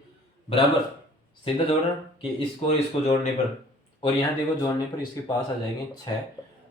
बराबर सीधा जोड़ना कि इसको इसको जोड़ने पर, और यहाँ देखो जोड़ने पर इसके पास आ जाएंगे 6,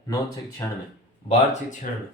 9 6 96, 12 6 96,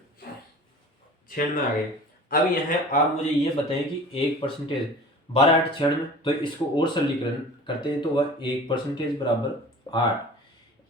96 आ गए। अब यह आप मुझे ये बताएं कि 1%, 12 8 96, तो इसको और सरलीकरण करते हैं तो वह 1% बराबर 8।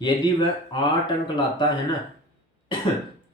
यदि वह 8 अंक लाता है ना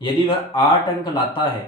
यदि वह 8 अंक लाता है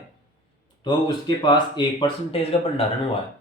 तो उसके पास 1% का भंडारण हुआ है।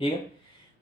ठीक है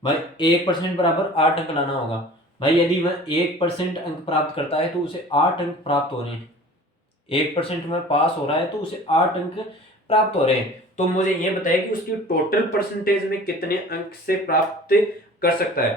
भाई, 1% बराबर 8 अंक लाना होगा। भाई यदि वह 1% अंक प्राप्त करता है तो उसे 8 अंक प्राप्त हो रहे हैं। 1% में पास हो रहा है तो उसे 8 अंक प्राप्त हो रहे हैं। तो मुझे यह बताइए कि उसकी टोटल परसेंटेज में कितने अंक से प्राप्त कर सकता है।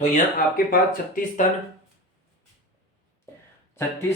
तो यहां आपके पास 36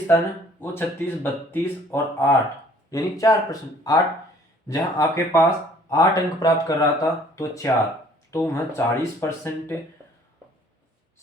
था ना, वो 36 32 और 8 यानी 4%। 8 जहां आपके पास 8 अंक प्राप्त कर रहा था तो 4, तो वह 40%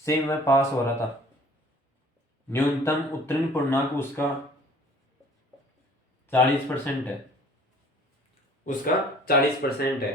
से मैं पास हो रहा था। न्यूनतम उत्तीर्ण पूर्णांक उसका 40% है, उसका 40% है।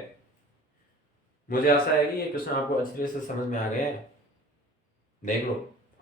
मुझे आशा है कि ये क्वेश्चन आपको अच्छी तरह से समझ में आ गया है। देख लो,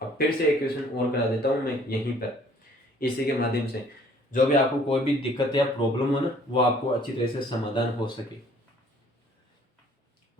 अब फिर से एक क्वेश्चन और करा देता हूं मैं यहीं पर, इसी के माध्यम से जो भी आपको कोई भी दिक्कत या प्रॉब्लम हो ना, वो आपको अच्छी तरह से समाधान हो सके।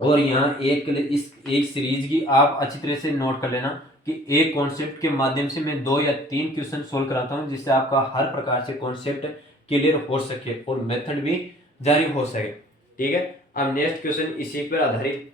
और यहाँ इस एक सीरीज की आप अच्छी तरह से नोट कर लेना कि एक कॉन्सेप्ट के माध्यम से मैं 2 या 3 क्वेश्चन सोल्व कराता हूँ, जिससे आपका हर प्रकार से कॉन्सेप्ट क्लियर हो सके और मेथड भी जारी हो सके। ठीक है, अब नेक्स्ट क्वेश्चन इसी पर आधारित।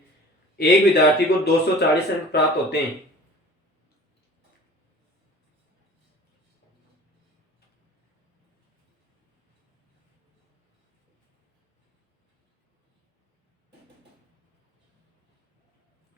एक विद्यार्थी को 240 अंक प्राप्त होते हैं।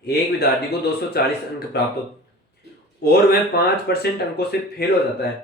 एक विद्यार्थी को 240 अंक प्राप्त हो और वह 5% अंकों से फेल हो जाता है।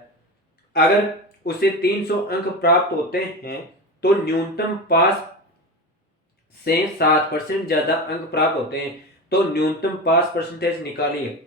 अगर उसे 300 अंक प्राप्त होते हैं तो न्यूनतम पास से 7% ज्यादा अंक प्राप्त होते हैं, तो न्यूनतम पास परसेंटेज निकालिए।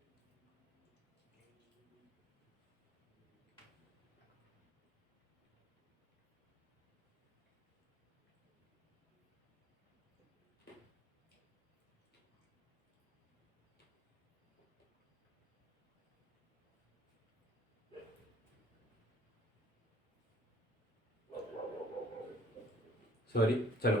सॉरी, चलो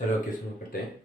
चलो क्वेश्चन करते हैं।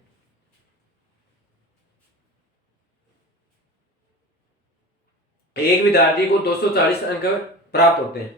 एक विद्यार्थी को 240 अंक प्राप्त होते हैं।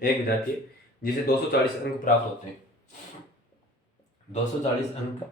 एक विद्यार्थी जिसे 240 अंक प्राप्त होते हैं, 240 अंक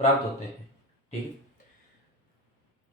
प्राप्त होते हैं, ठीक है,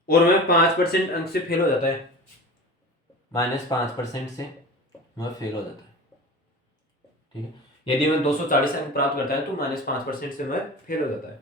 और वह 5% अंक से फेल हो जाता है, -5% से वह फेल हो जाता है, ठीक है। यदि वह 240 अंक प्राप्त करता है तो -5% से वह फेल हो जाता है।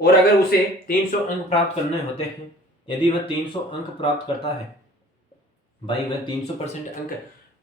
और अगर उसे 300 अंक प्राप्त करने होते हैं, यदि वह 300 अंक प्राप्त करता है, भाई वह 300% अंक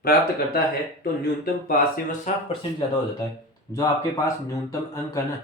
प्राप्त करता है, तो न्यूनतम पास से वह 60% ज्यादा हो जाता है। जो आपके पास न्यूनतम अंक है ना,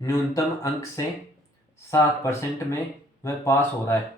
न्यूनतम अंक से 7% में वह पास हो रहा है,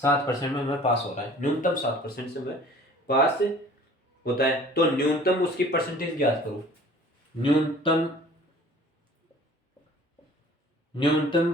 7% में वह पास हो रहा है, न्यूनतम 7% से वह पास होता है। तो न्यूनतम उसकी परसेंटेज ज्ञात करो। न्यूनतम न्यूनतम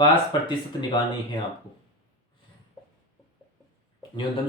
पास प्रतिशत निकालनी है आपको, न्यूनतम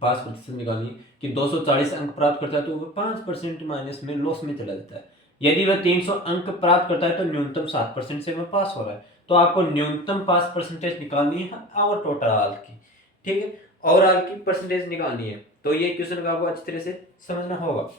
5% निकालनी, कि 240 अंक प्राप्त करता है तो वह 5% माइनस में लॉस में चला जाता है। यदि वह 300 अंक प्राप्त करता है तो न्यूनतम 7% से वह पास हो रहा है। तो आपको न्यूनतम पास परसेंटेज निकालनी है और टोटल की, ठीक है, ओवरऑल की परसेंटेज निकालनी है। तो ये क्वेश्चन का आपको अच्छी तरह से समझना होगा।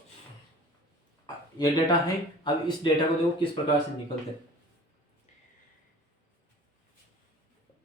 ये डेटा है, अब इस डेटा को देखो किस प्रकार से निकलते हैं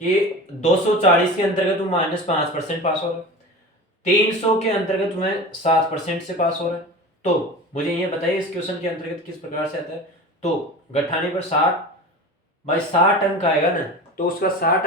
कि 240 के अंतर्गत तुम -5% पास हो रहा है, 300 के अंतर्गत तुम्हें 7% से पास हो रहा है। तो मुझे ये बताइए इस क्वेश्चन के अंतर्गत किस प्रकार से आता है। तो गठाने पर 60 अंक आएगा ना, तो उसका 60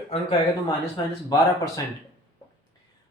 अंक आएगा तो -12%।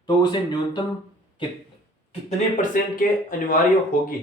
तो उसे न्यूनतम कितने परसेंट के अनिवार्य होगी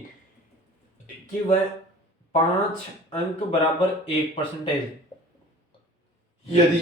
कि वह 5 अंक बराबर 1%, यदि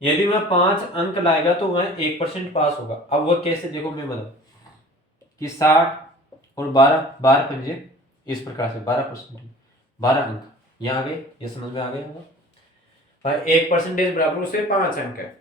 यदि वह 5 अंक लाएगा तो वह 1% पास होगा। अब वह कैसे, देखो मैं बताऊं कि 60 और 12 पंजे इस प्रकार से 12%, 12 अंक यहाँ आ गए, ये समझ में आ गया होगा। 1% बराबर उसे 5 अंक है,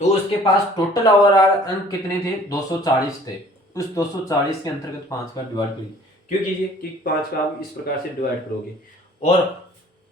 तो उसके पास टोटल ओवरऑल अंक कितने थे, 240 थे। उस 240 के अंतर्गत 5 का डिवाइड करिए, क्यों कीजिए कि 5 का आप इस प्रकार से डिवाइड करोगे, और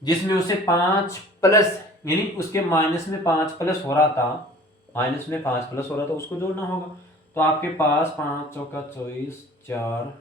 जिसमें उसे 5 प्लस, यानी उसके माइनस में 5 प्लस हो रहा था, माइनस में 5 प्लस हो रहा था, उसको जोड़ना होगा। तो आपके पास 5 चौका 24, 4,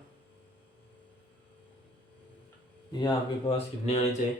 ये आपके पास कितने आने चाहिए,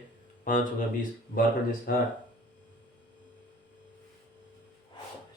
5 चौका 20, 12 पंजे 60,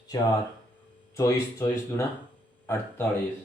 4, 24, 24 दूना 48,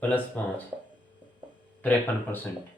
प्लस 5, 53%।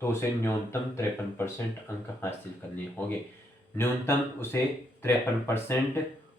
तो उसे न्यूनतम 53% अंक हासिल करने होंगे। न्यूनतम उसे 53%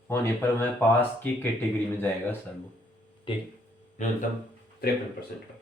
होने पर वह पास की कैटेगरी में जाएगा सर वो, ठीक, न्यूनतम 53% का।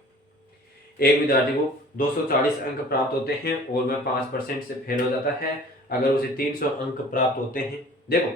एक विद्यार्थी को 240 अंक प्राप्त होते हैं और वह 5% से फेल हो जाता है अगर उसे 300 अंक प्राप्त होते हैं। देखो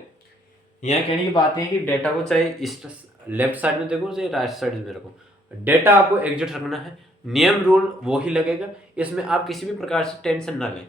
यहाँ कहने की बात है कि डेटा को चाहे इस लेफ्ट साइड में देखो चाहे राइट साइड में रखो, डेटा आपको एग्जैक्ट रखना है, नियम रूल वो ही लगेगा, इसमें आप किसी भी प्रकार से टेंशन ना लें।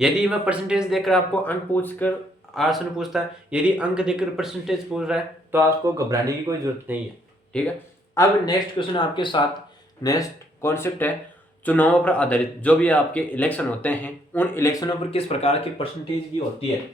यदि वह परसेंटेज देकर आपको अंक पूछकर आंसर पूछता है, यदि अंक देकर परसेंटेज पूछ रहा है तो आपको घबराने की कोई जरूरत नहीं है, ठीक है। अब नेक्स्ट क्वेश्चन आपके साथ नेक्स्ट कॉन्सेप्ट है चुनावों पर आधारित। जो भी आपके इलेक्शन होते हैं उन इलेक्शनों पर किस प्रकार की परसेंटेज की होती है,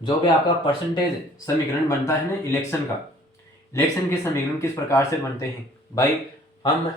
जो भी आपका परसेंटेज समीकरण बनता है ना इलेक्शन का, इलेक्शन के समीकरण किस प्रकार से बनते हैं भाई, हम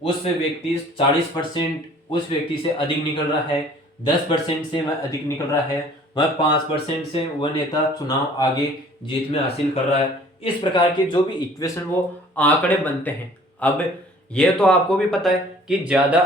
उस व्यक्ति 40% उस व्यक्ति से अधिक निकल रहा है, 10% से वह अधिक निकल रहा है, वह 5% से वह नेता चुनाव आगे जीत में हासिल कर रहा है, इस प्रकार के जो भी इक्वेशन वो आंकड़े बनते हैं। अब ये तो आपको भी पता है कि ज्यादा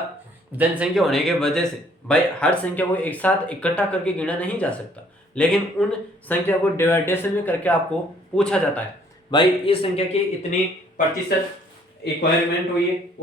जनसंख्या होने के वजह से भाई हर संख्या को एक साथ इकट्ठा करके गिना नहीं जा सकता, लेकिन उन संख्या को डिवाइडेशन में करके आपको पूछा जाता है भाई इस संख्या की इतनी प्रतिशत रिक्वायरमेंट हुई है।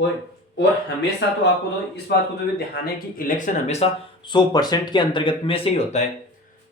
और हमेशा तो आपको तो इस बात को तो भी ध्यान है कि इलेक्शन हमेशा 100% के अंतर्गत में से ही होता है,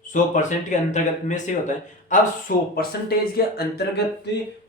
100% के अंतर्गत में से होता है। अब 100% के अंतर्गत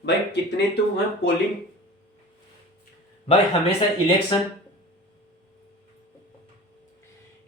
भाई कितने तो है पोलिंग, भाई हमेशा इलेक्शन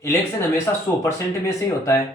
इलेक्शन हमेशा 100% में से ही होता है,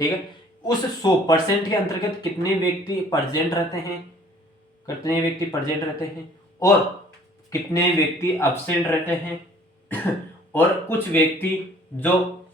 ठीक है। उस 100% के अंतर्गत कितने व्यक्ति प्रेजेंट रहते हैं, कितने व्यक्ति प्रेजेंट रहते हैं और कितने व्यक्ति अब्सेंट रहते हैं और कुछ व्यक्ति जो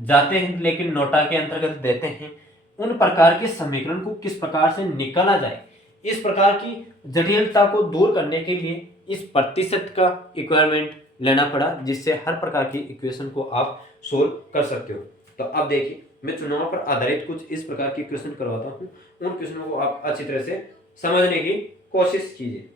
जाते हैं लेकिन नोटा के अंतर्गत देते हैं, उन प्रकार के समीकरण को किस प्रकार से निकाला जाए, इस प्रकार की जटिलता को दूर करने के लिए इस प्रतिशत का इक्विवलेंट लेना पड़ा, जिससे हर प्रकार की इक्वेशन को आप सोल्व कर सकते हो। तो अब देखिए, मैं चुनाव पर आधारित कुछ इस प्रकार की क्वेश्चन करवाता हूँ, उन क्वेश्चनों को आप अच्छी तरह से समझने की कोशिश कीजिए।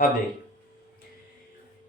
अब देखिए,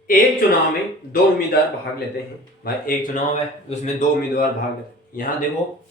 एक चुनाव में दो उम्मीदवार भाग लेते हैं। भाई एक चुनाव है, उसमें दो उम्मीदवार भाग लेते हैं। यहाँ देखो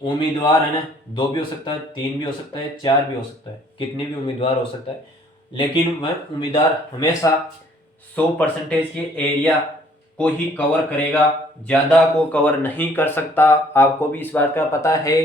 उम्मीदवार है ना, दो भी हो सकता है, तीन भी हो सकता है, चार भी हो सकता है, कितने भी उम्मीदवार हो सकता है, लेकिन वह उम्मीदवार हमेशा 100% के एरिया को ही कवर करेगा, ज्यादा को कवर नहीं कर सकता। आपको भी इस बात का पता है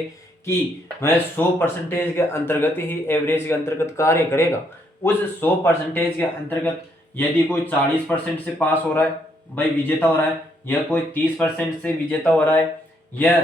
कि वह 100% के अंतर्गत ही, एवरेज के अंतर्गत कार्य करेगा। उस 100% के अंतर्गत यदि कोई 40% से पास हो रहा है, भाई विजेता हो रहा है, या कोई 30% से विजेता हो रहा है, या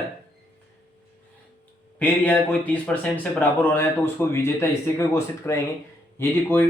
फिर यह कोई 30% से बराबर हो रहा है, तो उसको विजेता इससे क्यों घोषित करेंगे। यदि कोई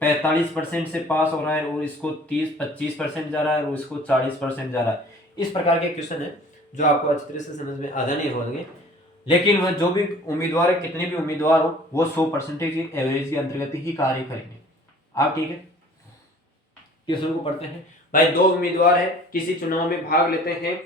45% से पास हो रहा है और इसको 30-25% जा रहा है और इसको 40% जा रहा है, इस प्रकार के क्वेश्चन है जो आपको अच्छी तरह से समझ में आ जाने होंगे। लेकिन वह जो भी उम्मीदवार है, कितने भी उम्मीदवार हो, वो 100% एवरेज के अंतर्गत ही कार्य करेंगे। आप ठीक है, क्वेश्चन को पढ़ते हैं। भाई दो उम्मीदवार है, किसी चुनाव में भाग लेते हैं,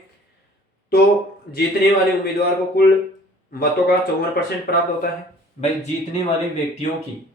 तो जीतने वाले उम्मीदवार को कुल मतों का 54% प्राप्त होता है। भाई जीतने वाले व्यक्तियों की,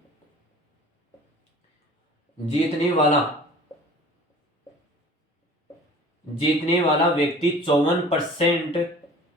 जीतने वाला व्यक्ति 54%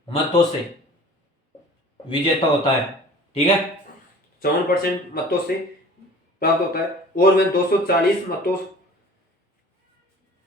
मतों से विजेता होता है, ठीक है, 54% मतों से प्राप्त होता है। और वह 240 मतों,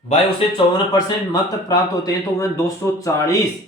भाई उसे 54% मत प्राप्त होते हैं, तो वह 240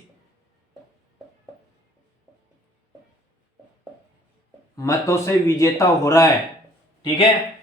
मतों से विजेता हो रहा है, ठीक है।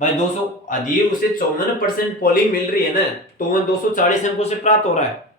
भाई 200 यदि उसे 54% पोलिंग मिल रही है ना, तो वह 240 अंकों से प्राप्त हो रहा है,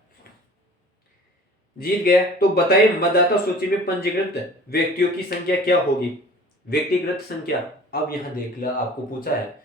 जीत गया। तो बताइए मतदाता सूची में पंजीकृत व्यक्तियों की संख्या क्या होगी, व्यक्तिगत संख्या। अब यहां देख लिया, आपको पूछा है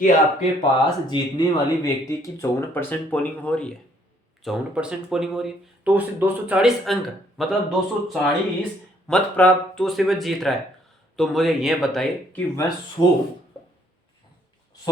कि आपके पास जीतने वाली व्यक्ति की 54% पोलिंग हो रही है, 54% पोलिंग हो रही है, तो उसे 240 अंक मतलब 240 मत प्राप्त तो से वह जीत रहा है। तो मुझे यह बताइए कि वह 100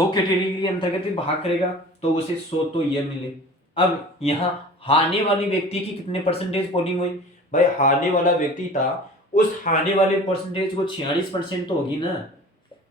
कैटेगरी के अंतर्गत ही भाग करेगा, तो उसे 100 तो यह मिले। अब यहाँ हारने वाली व्यक्ति की कितने परसेंटेज पोलिंग हुई, भाई हारने वाला व्यक्ति था, उस हारने वाले परसेंटेज को 46% तो होगी ना।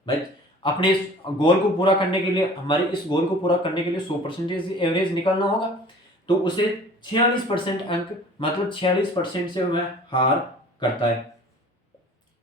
भाई अपने इस गोल को पूरा करने के लिए, हमारे इस गोल को पूरा करने के लिए 100% एवरेज निकालना होगा, तो उसे 46% अंक मतलब 46% से वह हार करता है।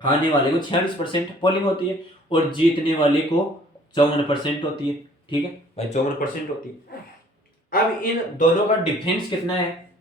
हारने वाले को 46% पोलिंग होती है और जीतने वाले को 54% होती है, ठीक है भाई, 54% होती है। अब इन दोनों का डिफरेंस कितना है,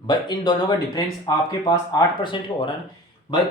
भाई इन दोनों का डिफरेंस आपके पास 8% का हो रहा है ना। भाई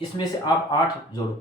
इसमें से आप 8 जोड़ो,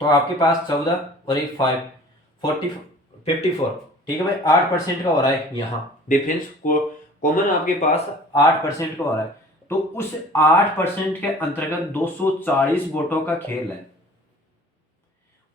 तो आपके पास 14 और एक 54, ठीक है भाई, 8% का हो रहा है। यहाँ डिफरेंस कॉमन आपके पास 8% का हो रहा है, तो उस 8% के अंतर्गत 240 वोटों का खेल है,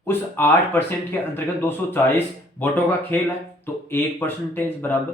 उस 8% के अंतर्गत 240 वोटों का खेल है, तो 1% बराबर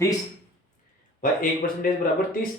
30, भाई 1% बराबर 30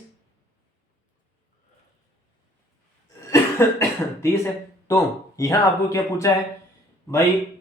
30 है। तो यहां आपको क्या पूछा है, भाई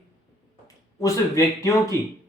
उस व्यक्तियों की,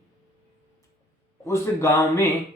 उस गांव में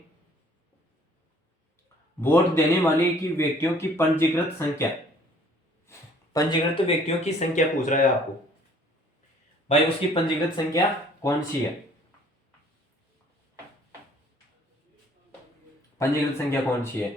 वोट देने वाले की व्यक्तियों की पंजीकृत संख्या, पंजीकृत व्यक्तियों की संख्या पूछ रहा है आपको। भाई उसकी पंजीकृत संख्या कौन सी है, पंजीकृत संख्या कौन सी है,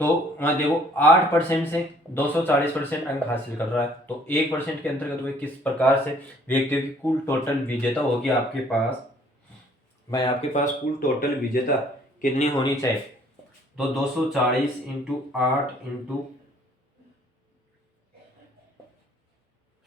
तो वहां देखो 8% से 240% अंक हासिल कर रहा है, तो 1% के अंतर्गत वह किस प्रकार से व्यक्तियों की कुल टोटल विजेता होगी आपके पास। भाई आपके पास कुल टोटल विजेता कितनी होनी चाहिए, तो 240 इंटू 8 इंटू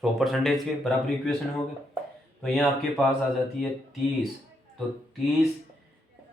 100% के बराबर इक्वेशन हो गया। तो यहाँ आपके पास आ जाती है 30, तो 30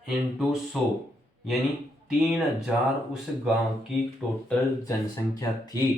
इंटू 100 यानी 3000 उस गांव की टोटल जनसंख्या थी।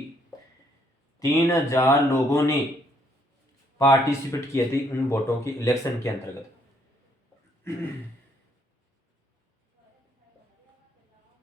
3000 लोगों ने पार्टिसिपेट किए थे उन वोटों की इलेक्शन के अंतर्गत।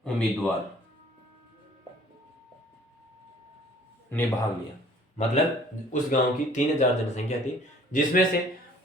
उम्मीदवार ने भाग लिया, मतलब उस गांव की 3000 जनसंख्या थी, जिसमें से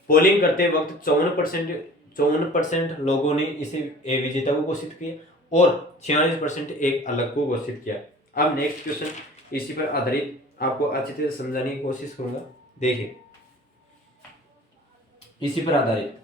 पोलिंग करते वक्त 54% लोगों ने इसे ए विजेता को घोषित किया और 46% एक अलग को घोषित किया। अब नेक्स्ट क्वेश्चन इसी पर आधारित आपको अच्छी तरह समझाने की कोशिश करूंगा। देखिए, इसी पर आधारित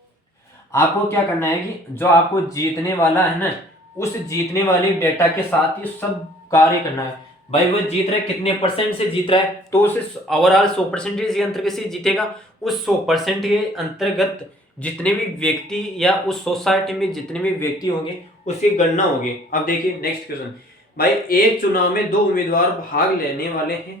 आपको क्या करना है कि जो आपको जीतने वाला है ना, उस जीतने वाले डेटा के साथ ही सब कार्य करना है। भाई वो जीत रहा है, कितने परसेंट से जीत रहा है, तो उसे ओवरऑल 100% के अंतर्गत से जीतेगा। उस 100% के अंतर्गत जितने भी व्यक्ति या उस सोसाइटी में जितने भी व्यक्ति होंगे उसकी गणना होगी। अब देखिए नेक्स्ट क्वेश्चन, भाई एक चुनाव में 2 उम्मीदवार भाग लेने वाले हैं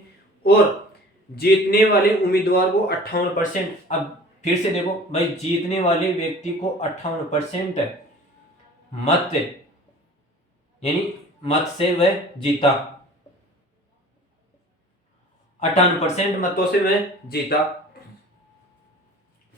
और जीतने वाले उम्मीदवार को 58%। अब फिर से देखो भाई, जीतने वाले व्यक्ति को 58% मत यानी मत से वह जीता, 58% मतों से वह जीता,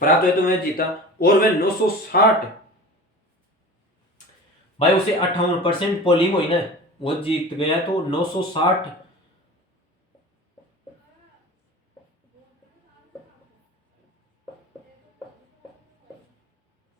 प्राप्त हुए तो वह जीता। और वह 960, भाई उसे 58% पोलिंग हुई ना, वो जीत गया, तो 960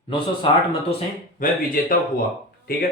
960 मतों से वह विजेता हुआ। ठीक है,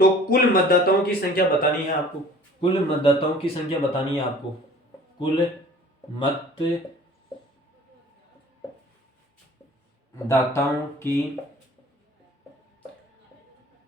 तो कुल मतदाताओं की संख्या बतानी है आपको, कुल मतदाताओं की संख्या बतानी है आपको, कुल मतदाताओं की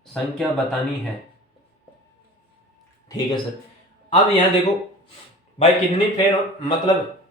संख्या बतानी है। ठीक है सर। अब यहां देखो भाई, कितनी फेल मतलब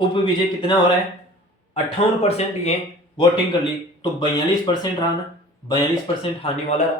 उप विजय कितना हो रहा है, 58% ये वोटिंग कर ली, तो 42% रहा ना, 42% हारने वाला रहा।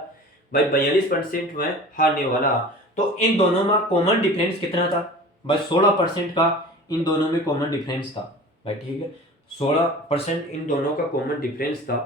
भाई 42% में हारने वाला, तो इन दोनों में कॉमन डिफरेंस कितना था भाई, 16% का इन दोनों में कॉमन डिफरेंस था भाई। ठीक है, 16% इन दोनों का कॉमन डिफरेंस था,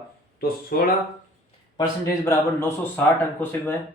तो 16% बराबर 960 अंकों से वह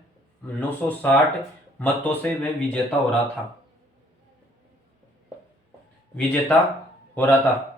960 मतों से वह विजेता हो रहा था, विजेता हो रहा था।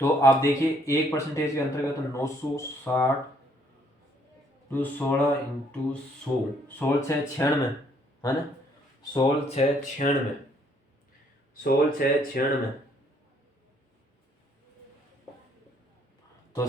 तो आप देखिए 1% के अंतर्गत 960 तो 16 इंटू 100, 16 6 96 है ना, 16 6 96, 16 6 96, तो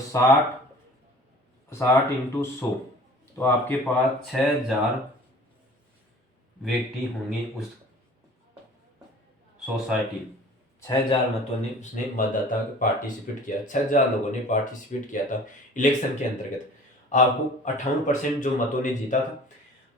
60 इंटू 100, तो आपके पास 6000 व्यक्ति होंगे उस सोसाइटी। 6000 मतों ने उसने मतदाता पार्टिसिपेट किया, 6000 लोगों ने पार्टिसिपेट किया था इलेक्शन के अंतर्गत। आपको 58% जो मतों ने जीता था,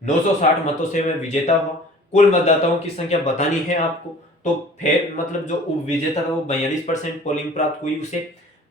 960 मतों से वह विजेता हुआ। कुल मतदाताओं की संख्या बतानी है आपको, तो फिर मतलब जो विजेता था वो 42% पोलिंग प्राप्त हुई उसे,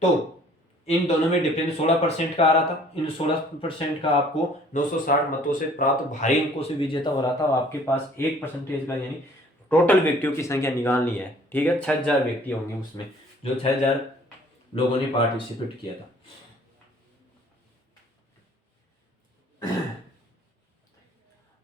तो इन दोनों में डिफरेंस 16% का आ रहा था। इन 16% का आपको 960 मतों से प्राप्त भारी अंकों से विजेता हो रहा था, और आपके पास 1% का यानी टोटल व्यक्तियों की संख्या निकालनी है। ठीक है, 6000 व्यक्ति होंगे उसमें, जो 6000 लोगों ने पार्टिसिपेट किया था।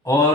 और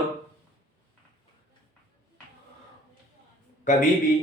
कभी भी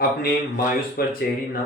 अपने मायूस पर चेहरी ना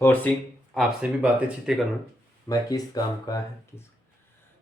थोड़ी सी आपसे भी बातें चीतें करूं, मैं किस काम का है किस,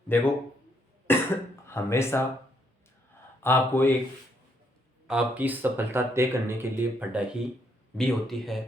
देखो हमेशा आपको एक आपकी सफलता तय करने के लिए पढ़ाई भी होती है,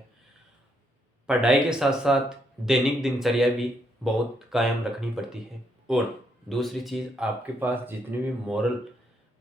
पढ़ाई के साथ साथ दैनिक दिनचर्या भी बहुत कायम रखनी पड़ती है, और दूसरी चीज़ आपके पास जितने भी मॉरल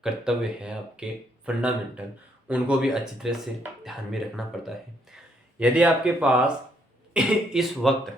कर्तव्य है आपके फंडामेंटल, उनको भी अच्छी तरह से ध्यान में रखना पड़ता है। यदि आपके पास इस वक्त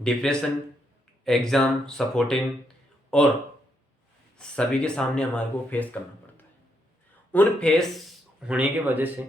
डिप्रेशन, एग्जाम, सपोर्टिंग और सभी के सामने हमारे को फेस करना पड़ता है, उन फेस होने की वजह से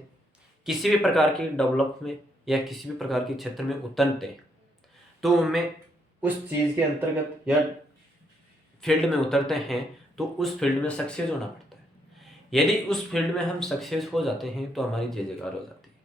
किसी भी प्रकार की डेवलप में या किसी भी प्रकार के क्षेत्र में उतरते हैं तो हमें उस चीज़ के अंतर्गत या फील्ड में उतरते हैं तो उस फील्ड में सक्सेस होना पड़ता है। यदि उस फील्ड में हम सक्सेस हो जाते हैं तो हमारी जय जयकार हो जाती है।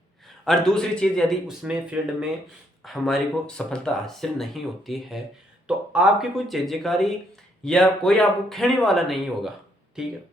और दूसरी चीज़, यदि उसमें फील्ड में हमारे को सफलता हासिल नहीं होती है तो आपकी कोई जय जयकारी या कोई आपको कहने वाला नहीं होगा। ठीक है,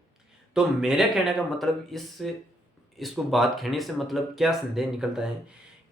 तो मेरे कहने का मतलब इसको बात कहने से मतलब क्या संदेश निकलता है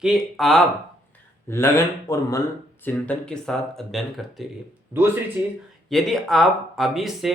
कि आप लगन और मन चिंतन के साथ अध्ययन करते रहिए। दूसरी चीज, यदि आप अभी से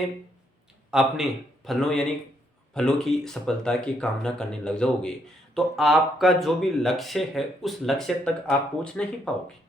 अपने फलों यानी फलों की सफलता की कामना करने लग जाओगे तो आपका जो भी लक्ष्य है उस लक्ष्य तक आप पहुंच नहीं पाओगे।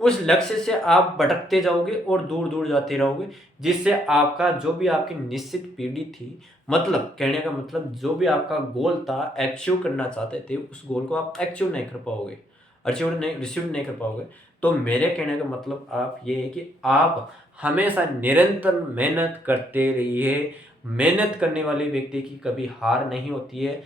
उस लक्ष्य से आप भटकते जाओगे और दूर दूर जाते रहोगे, जिससे आपका जो भी आपकी निश्चित पीढ़ी थी, मतलब कहने का मतलब जो भी आपका गोल था, अचीव करना चाहते थे, उस गोल को आप अचीव नहीं कर पाओगे, रिसीव नहीं कर पाओगे। तो मेरे कहने का मतलब आप ये है कि आप हमेशा निरंतर मेहनत करते रहिए। मेहनत करने वाले व्यक्ति की कभी हार नहीं होती है।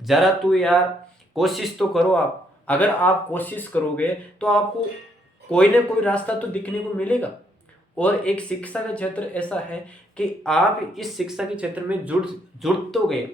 जरा तो यार कोशिश तो करो आप। अगर आप कोशिश करोगे तो आपको कोई ना कोई रास्ता तो दिखने को मिलेगा। और एक शिक्षा का क्षेत्र ऐसा है कि आप इस शिक्षा के क्षेत्र में जुड़ तो गए,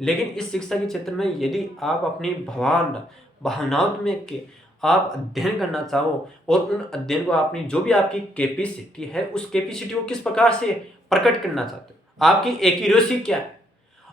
लेकिन इस शिक्षा के क्षेत्र में यदि आप अपनी भावनाओं में के आप अध्ययन करना चाहो और उन अध्ययन को अपनी जो भी आपकी कैपेसिटी है उस कैपेसिटी को किस प्रकार से प्रकट करना चाहते हो, आपकी एक्यूरेसी क्या है,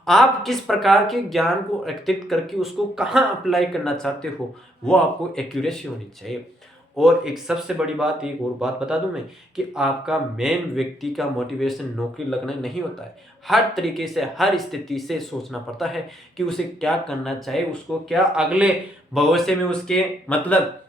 आप किस प्रकार के ज्ञान को एकत्रित करके उसको कहाँ अप्लाई करना चाहते हो, वो आपको एक्यूरेसी होनी चाहिए। और एक सबसे बड़ी बात, एक और बात बता दूं मैं कि आपका मेन व्यक्ति का मोटिवेशन नौकरी लगना नहीं होता है। हर तरीके से हर स्थिति से सोचना पड़ता है कि उसे क्या करना चाहिए, उसको क्या अगले भविष्य में उसके मतलब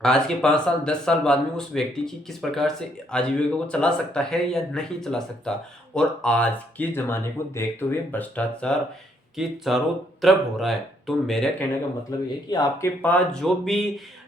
आज के 5 साल 10 साल बाद में उस व्यक्ति की किस प्रकार से आजीविका को चला सकता है या नहीं चला सकता। और आज के ज़माने को देखते हुए भ्रष्टाचार के चारों तरफ हो रहा है, तो मेरा कहने का मतलब ये है कि आपके पास जो भी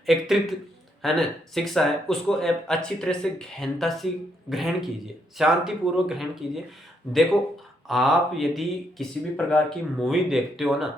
एकत्रित है ना शिक्षा है उसको आप अच्छी तरह से गहनता से ग्रहण कीजिए, शांतिपूर्वक ग्रहण कीजिए। देखो, आप यदि किसी भी प्रकार की मूवी देखते हो ना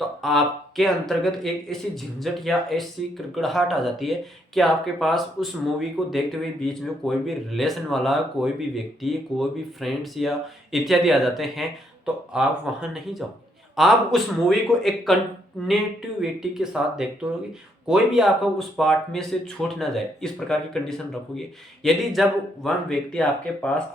तो आपके अंतर्गत एक ऐसी झंझट या ऐसी कड़कड़ाहट आ जाती है कि आपके पास उस मूवी को देखते हुए बीच में कोई भी रिलेशन वाला कोई भी व्यक्ति, कोई भी फ्रेंड्स या इत्यादि आ जाते हैं तो आप वहां नहीं जाओगे। आप उस मूवी को एक कंटिन्यूटी के साथ देखते रहोगे, कोई भी आपका उस पार्ट में से छूट ना जाए, इस प्रकार की कंडीशन रखोगे। यदि जब वह व्यक्ति आपके पास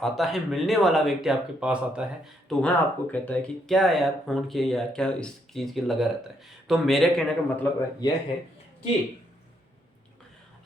आता है, मिलने वाला व्यक्ति आपके पास आता है तो वह आपको कहता है कि क्या यार फोन किए या क्या इस चीज़ के लगा रहता है। तो मेरे कहने का मतलब यह है कि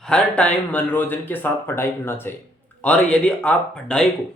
हर टाइम मनोरंजन के साथ पढ़ाई करना चाहिए। और यदि आप पढ़ाई को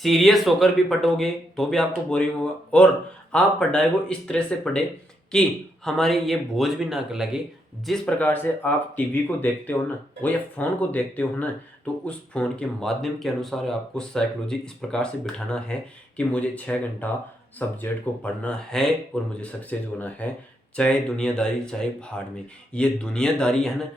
सीरियस होकर भी पढ़ोगे तो भी आपको बोरिंग होगा। और आप पढ़ाई को इस तरह से पढ़े कि हमारे ये बोझ भी ना लगे। जिस प्रकार से आप टीवी को देखते हो ना वो या फोन को देखते हो ना, तो उस फोन के माध्यम के अनुसार आपको साइकोलॉजी इस प्रकार से बिठाना है कि मुझे 6 घंटा सब्जेक्ट को पढ़ना है और मुझे सक्सेस होना है, चाहे दुनियादारी चाहे भाड़ में। ये दुनियादारी है ना,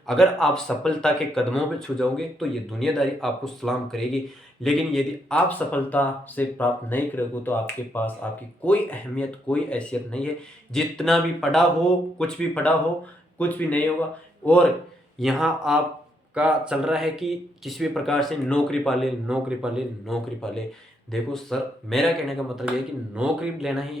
अगर आप सफलता के कदमों पे छू जाओगे तो ये दुनियादारी आपको सलाम करेगी। लेकिन यदि आप सफलता से प्राप्त नहीं करोगे तो आपके पास आपकी कोई अहमियत कोई हैसियत नहीं है। जितना भी पढ़ा हो, कुछ भी पढ़ा हो, कुछ भी नहीं होगा। और यहाँ आपका चल रहा है कि किसी भी प्रकार से नौकरी पाले नौकरी पाले नौकरी पाले। देखो सर, मेरा कहने का मतलब ये है कि नौकरी लेना ही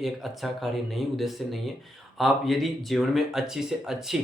एक अच्छा कार्य नहीं, उद्देश्य नहीं है। आप यदि जीवन में अच्छी से अच्छी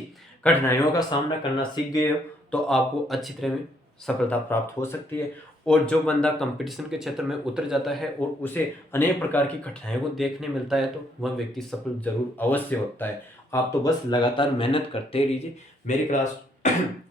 कठिनाइयों का सामना करना सीख गए हो तो आपको अच्छी तरह में सफलता प्राप्त हो सकती है। और जो बंदा कंपटीशन के क्षेत्र में उतर जाता है और उसे अनेक प्रकार की कठिनाइयों को देखने मिलता है तो वह व्यक्ति सफल जरूर अवश्य होता है। आप तो बस लगातार मेहनत करते रहिए, मेरी क्लास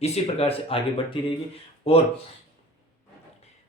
इसी प्रकार से आगे बढ़ती रहेगी। और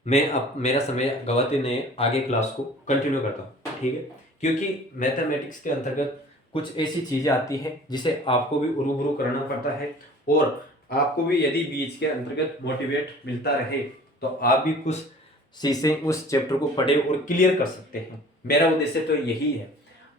मैं अब मेरा समय गवाते नहीं आगे क्लास को कंटिन्यू करता हूँ, ठीक है। क्योंकि मैथमेटिक्स के अंतर्गत कुछ ऐसी चीज़ें आती हैं जिसे आपको भी रूबरू करना पड़ता है। और आपको भी यदि बीच के अंतर्गत मोटिवेट मिलता रहे तो आप भी कुछ चीज़ें उस चैप्टर को पढ़े और क्लियर कर सकते हैं। मेरा उद्देश्य तो यही है।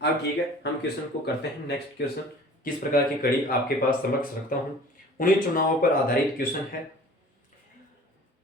अब ठीक है, हम क्वेश्चन को करते हैं। नेक्स्ट क्वेश्चन किस प्रकार की कड़ी आपके पास समक्ष रखता हूँ। उन्हीं चुनावों पर आधारित क्वेश्चन है,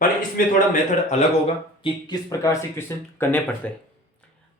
पर इसमें थोड़ा मेथड अलग होगा कि किस प्रकार से क्वेश्चन करने पड़ते हैं।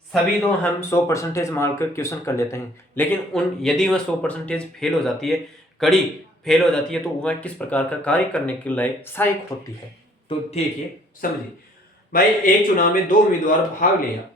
सभी तो हम 100% मानकर क्वेश्चन कर लेते हैं, लेकिन यदि वह 100% फेल हो जाती है, कड़ी फेल हो जाती है, तो वह किस प्रकार का कार्य करने के लायक सहायक होती है। तो ठीक है, समझिए भाई, एक चुनाव में 2 उम्मीदवार भाग लिया,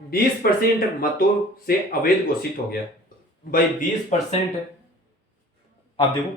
20% मतों से अवैध घोषित हो गया। भाई 20%, अब देखो,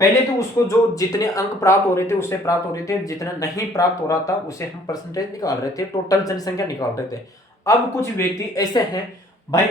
पहले तो उसको जो जितने अंक प्राप्त हो रहे थे उससे प्राप्त हो रहे थे, जितना नहीं प्राप्त हो रहा था उसे हम परसेंटेज निकाल रहे थे, टोटल जनसंख्या निकाल रहे थे। अब कुछ व्यक्ति ऐसे हैं भाई,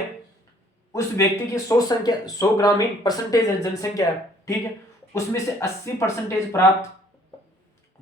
उस व्यक्ति की 100 संख्या 100 ग्रामीण परसेंटेज है जनसंख्या है, ठीक है, उसमें से 80% प्राप्त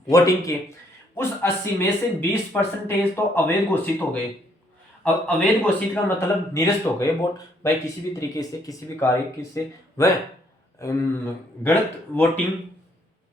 वोटिंग की, उस 80 में से 20% तो अवैध घोषित हो गए। अब अवैध घोषित का मतलब निरस्त हो गए वोट, भाई किसी भी तरीके से किसी भी कार्य से वह गलत वोटिंग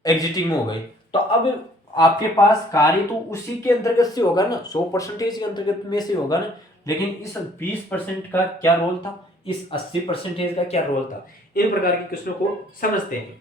एग्जिटिंग हो गई। तो अब आपके पास कार्य तो उसी के अंतर्गत से होगा ना, 100% के अंतर्गत में से होगा ना, लेकिन इस 20% का क्या रोल था, इस 80% का क्या रोल था, इन प्रकार के क्वेश्चनों को समझते हैं।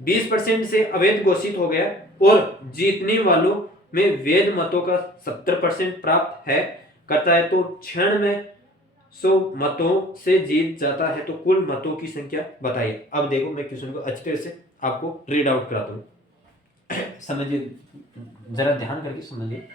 20% से अवैध घोषित हो गया और जीतने वालों में वैध मतों का 70% प्राप्त है करता है, तो क्षण में 100 मतों से जीत जाता है, तो कुल मतों की संख्या बताइए। अब देखो, मैं क्वेश्चन को अच्छी तरह से आपको रीड आउट कराता हूं, समझिए, जरा ध्यान करके समझिए।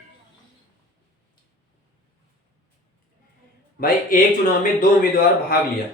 भाई एक चुनाव में 2 उम्मीदवार भाग लिया,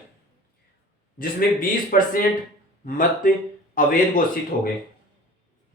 जिसमें 20% मत अवैध घोषित हो गए।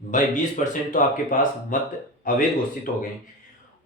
भाई 20% तो आपके पास मत अवैध घोषित हो गए,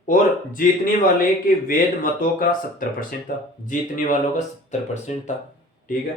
और जीतने वाले के वैध मतों का 70% था, जीतने वालों का 70% था, ठीक है।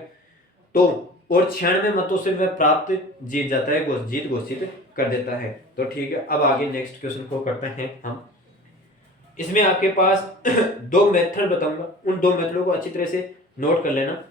तो और 96 मतों से वह प्राप्त जीत जाता है, जीत घोषित कर देता है। तो ठीक है, अब आगे नेक्स्ट क्वेश्चन को करते हैं हम। इसमें आपके पास 2 मेथड बताऊंगा, उन 2 मेथडों को अच्छी तरह से नोट कर लेना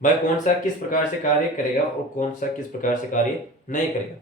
भाई, कौन सा किस प्रकार से कार्य करेगा और कौन सा किस प्रकार से कार्य नहीं करेगा।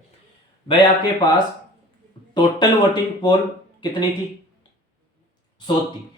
भाई आपके पास टोटल वोटिंग पोल कितनी थी, 100 थी।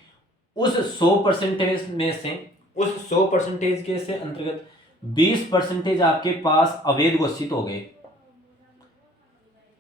उस 100% में से, उस 100% के से अंतर्गत 20% आपके पास अवैध घोषित हो गए,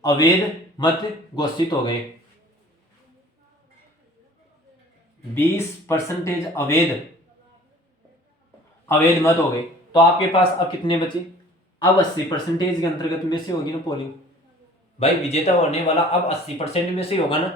अवैध मत घोषित हो गए। 20% अवैध मत हो गए, तो आपके पास अब कितने बचे, अब 80% के अंतर्गत में से होगी ना पोलिंग। भाई विजेता होने वाला अब 80% में से होगा ना,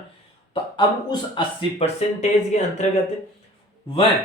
तो अब उस 80% के अंतर्गत वह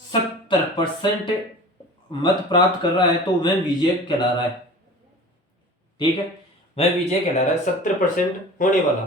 70% मत प्राप्त कर रहा है, तो वह विजय कहला रहा है, ठीक है, वह विजय कहला रहा है 70% होने वाला।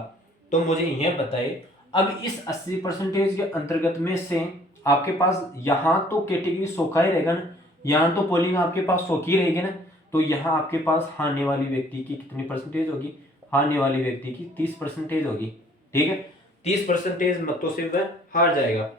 तो मुझे यह बताइए, अब इस 80% के अंतर्गत में से आपके पास यहां तो कैटेगरी 100 का ही रहेगा ना, यहां तो पोलिंग आपके पास 100 की रहेगी ना, तो यहां आपके पास हारने वाली व्यक्ति की कितनी परसेंटेज होगी, हारने वाली व्यक्ति की 30% होगी, ठीक है। 30% मतों से वह हार जाएगा,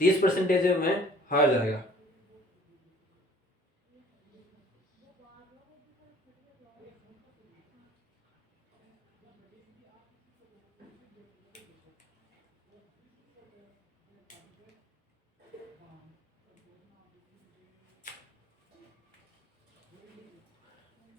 30% में हार जाएगा।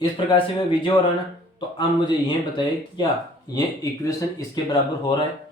इस प्रकार से वह विजय हो रहा है ना। तो अब मुझे यह बताइए, क्या ये इक्वेशन इसके बराबर हो रहा है।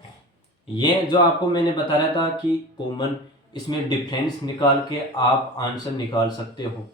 ये जो आपको मैंने बताया था कि कॉमन, इसमें डिफरेंस निकाल के आप आंसर निकाल सकते हो,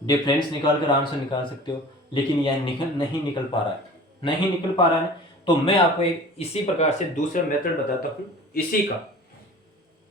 डिफरेंस निकाल कर आंसर निकाल सकते हो, लेकिन यह नहीं निकल पा रहा है, नहीं निकल पा रहा है। तो मैं आपको एक इसी प्रकार से दूसरा मेथड बताता हूँ इसी का।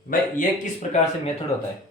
भाई ये किस प्रकार से मेथड होता है,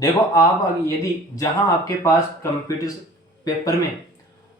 देखो, आप यदि जहां आपके पास कंप्यूटर पेपर में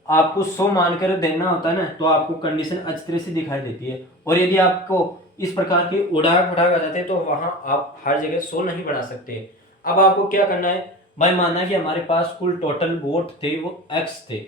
आपको 100 मानकर देना होता है ना, तो आपको कंडीशन अच्छी तरह से दिखाई देती है, और यदि आपको इस प्रकार के उड़ाक फटाक आ जाते हैं, तो वहां आप हर जगह 100 नहीं बढ़ा सकते। अब आपको क्या करना है भाई, मानना कि हमारे पास कुल टोटल वोट थे वो x थे,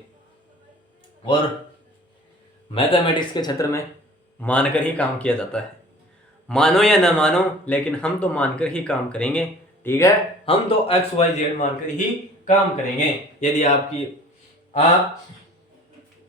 और मैथमेटिक्स के क्षेत्र में मानकर ही काम किया जाता है, मानो या ना मानो, लेकिन हम तो मानकर ही काम करेंगे, ठीक है। हम तो XYZ मानकर ही काम करेंगे।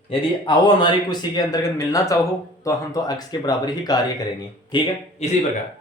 यदि आओ हमारी कुर्सी के अंतर्गत मिलना चाहो, तो हम तो x के बराबर ही कार्य करेंगे, ठीक है। इसी प्रकार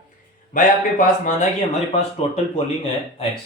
भाई आपके पास माना कि हमारे पास टोटल पोलिंग है x,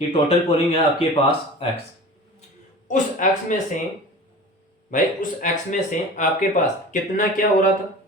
कि टोटल पोलिंग है आपके पास x, उस x में से भाई उस x में से आपके पास कितना क्या हो रहा था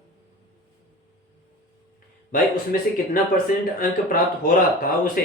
भाई, उसमें से कितना परसेंट अंक प्राप्त हो रहा था उसे,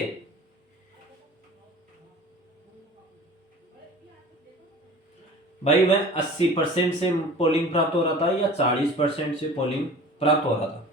भाई वह 80% से पोलिंग प्राप्त हो रहा था या 40% से पोलिंग प्राप्त हो रहा था,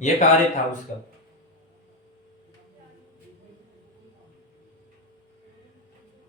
यह कार्य था उसका।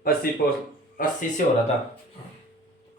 80 से हो रहा था,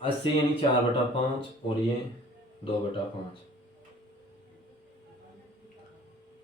80 यानी 4/5 और ये 2/5।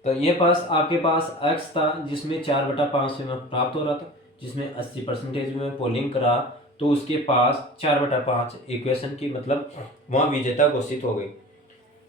तो ये पास आपके पास x था जिसमें 4/5 से में प्राप्त हो रहा था, जिसमें 80% में पोलिंग करा, तो उसके पास 4/5 इक्वेशन की मतलब वहाँ विजेता घोषित हो गई।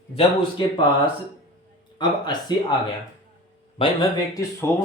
जब उसके पास अब 80 आ गया, भाई वह व्यक्ति 100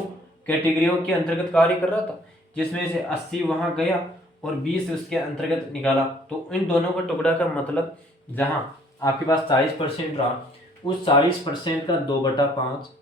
कैटेगरियों के अंतर्गत कार्य कर रहा था, जिसमें से 80 वहाँ गया और 20 उसके अंतर्गत निकाला, तो इन दोनों का टुकड़ा का मतलब जहाँ आपके पास 40% रहा, उस 40% का 2/5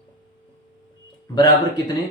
बराबर कितने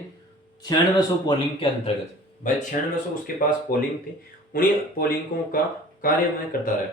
9600 पोलिंग के अंतर्गत, भाई 9600 उसके पास पोलिंग थे, उन्हीं पोलिंगों का कार्य वह करता रहा।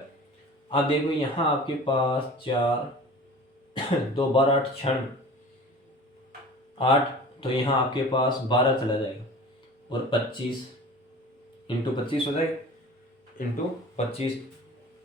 आप देखो यहाँ आपके पास 4 2 12 8 6 8, तो यहाँ आपके पास 12 चला जाएगा और 25 इंटू 25 हो जाएगा, इंटू 25,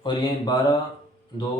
और ये 12 2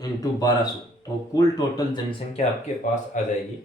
इंटू 1200, तो कुल टोटल जनसंख्या आपके पास आ जाएगी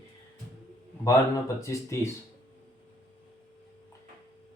12 25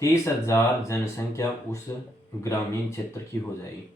30,000 जनसंख्या उस ग्रामीण क्षेत्र की हो जाएगी।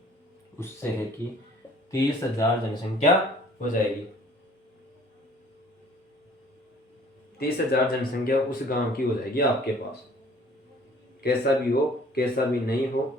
उससे है कि 30,000 जनसंख्या हो जाएगी, 30,000 जनसंख्या उस गांव की हो जाएगी आपके पास, कैसा भी हो कैसा भी नहीं हो।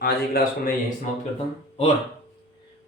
आज की क्लास को मैं यहीं समाप्त करता हूँ, और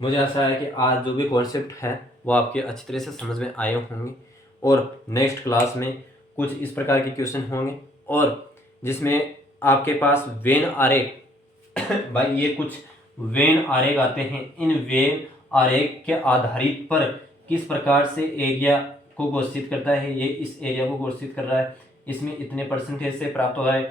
मुझे आशा है कि आज जो भी कॉन्सेप्ट है वो आपके अच्छी तरह से समझ में आए होंगे, और नेक्स्ट क्लास में कुछ इस प्रकार के क्वेश्चन होंगे और जिसमें आपके पास वेन आरेख भाई ये कुछ वेन आरेख आते हैं, इन वेन आरेख के आधारित पर किस प्रकार से एरिया को घोषित करता है, ये इस एरिया को घोषित कर रहा है, इसमें इतने परसेंटेज से प्राप्त हो रहा है,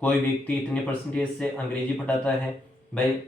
कोई व्यक्ति इतने परसेंटेज से अंग्रेजी पढ़ाता है, भाई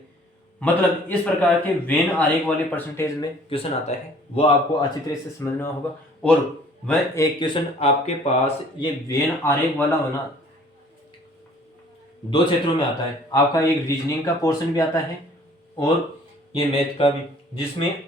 मतलब इस प्रकार के वेन आरेख वाले परसेंटेज में क्वेश्चन आता है, वो आपको अच्छी तरह से समझना होगा। और वह एक क्वेश्चन आपके पास ये वेन आरेख वाला होना 2 क्षेत्रों में आता है, आपका एक रीजनिंग का पोर्शन भी आता है और ये मैथ का भी, जिसमें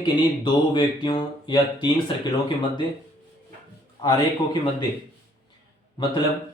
किन्हीं 2 व्यक्तियों या 3 सर्किलों के मध्य आरेखों के मध्य मतलब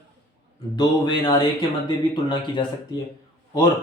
2 वेन आरेख के मध्य भी तुलना की जा सकती है और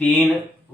3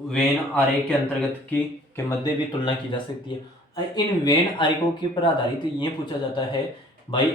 वेन आरेख के अंतर्गत के मध्य भी तुलना की जा सकती है। इन वेन आरेखों के पर आधारित ये पूछा जाता है, भाई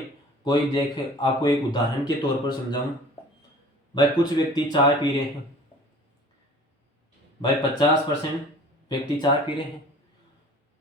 कोई देख आपको एक उदाहरण के तौर पर समझाऊं, भाई कुछ व्यक्ति चाय पी रहे हैं, भाई 50% व्यक्ति चाय पी रहे हैं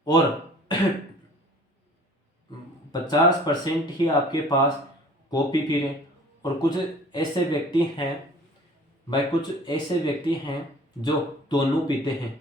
और 50% ही आपके पास कॉफी पी रहे हैं, और कुछ ऐसे व्यक्ति हैं भाई, कुछ ऐसे व्यक्ति हैं जो दोनों पीते हैं,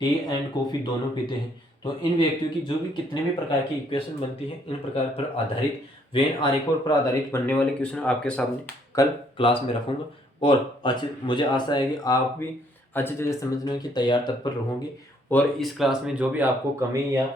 टी एंड कॉफी दोनों पीते हैं। तो इन व्यक्तियों की जो भी कितने भी प्रकार की इक्वेशन बनती है, इन प्रकार पर आधारित वेन आरेखों पर आधारित बनने वाले क्वेश्चन आपके सामने कल क्लास में रखूंगा, और मुझे आशा है कि आप भी अच्छी तरह समझने की तैयार तत्पर रहोगे, और इस क्लास में जो भी आपको कमी या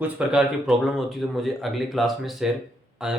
कुछ प्रकार की प्रॉब्लम होती है तो मुझे अगली क्लास में शेयर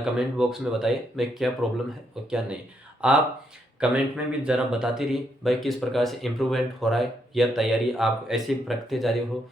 कमेंट बॉक्स में बताइए मैं क्या प्रॉब्लम है और क्या नहीं। आप कमेंट में भी ज़रा बताते रहिए भाई किस प्रकार से इम्प्रूवमेंट हो रहा है, या तैयारी आप ऐसे रखते जा रहे हो,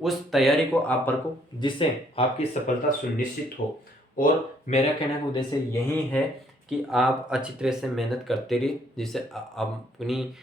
उस तैयारी को आप रखो जिससे आपकी सफलता सुनिश्चित हो। और मेरा कहने का उद्देश्य यही है कि आप अच्छी तरह से मेहनत करते रहिए, जिससे आप अपनी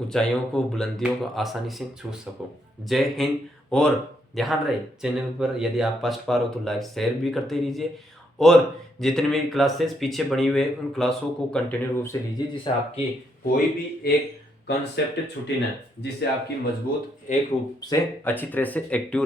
ऊंचाइयों को बुलंदियों को आसानी से छू सको। जय हिंद। और ध्यान रहे चैनल पर यदि आप फर्स्ट बार हो तो लाइक शेयर भी करते रहिए, और जितने भी क्लासेस पीछे बनी हुए हैं उन क्लासों को कंटिन्यू रूप से लीजिए, जिससे आपकी कोई भी एक कंसेप्ट छूटे न, जिससे आपकी मजबूत एक रूप से अच्छी तरह से एक्टिव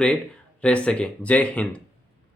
रह सके। जय हिंद।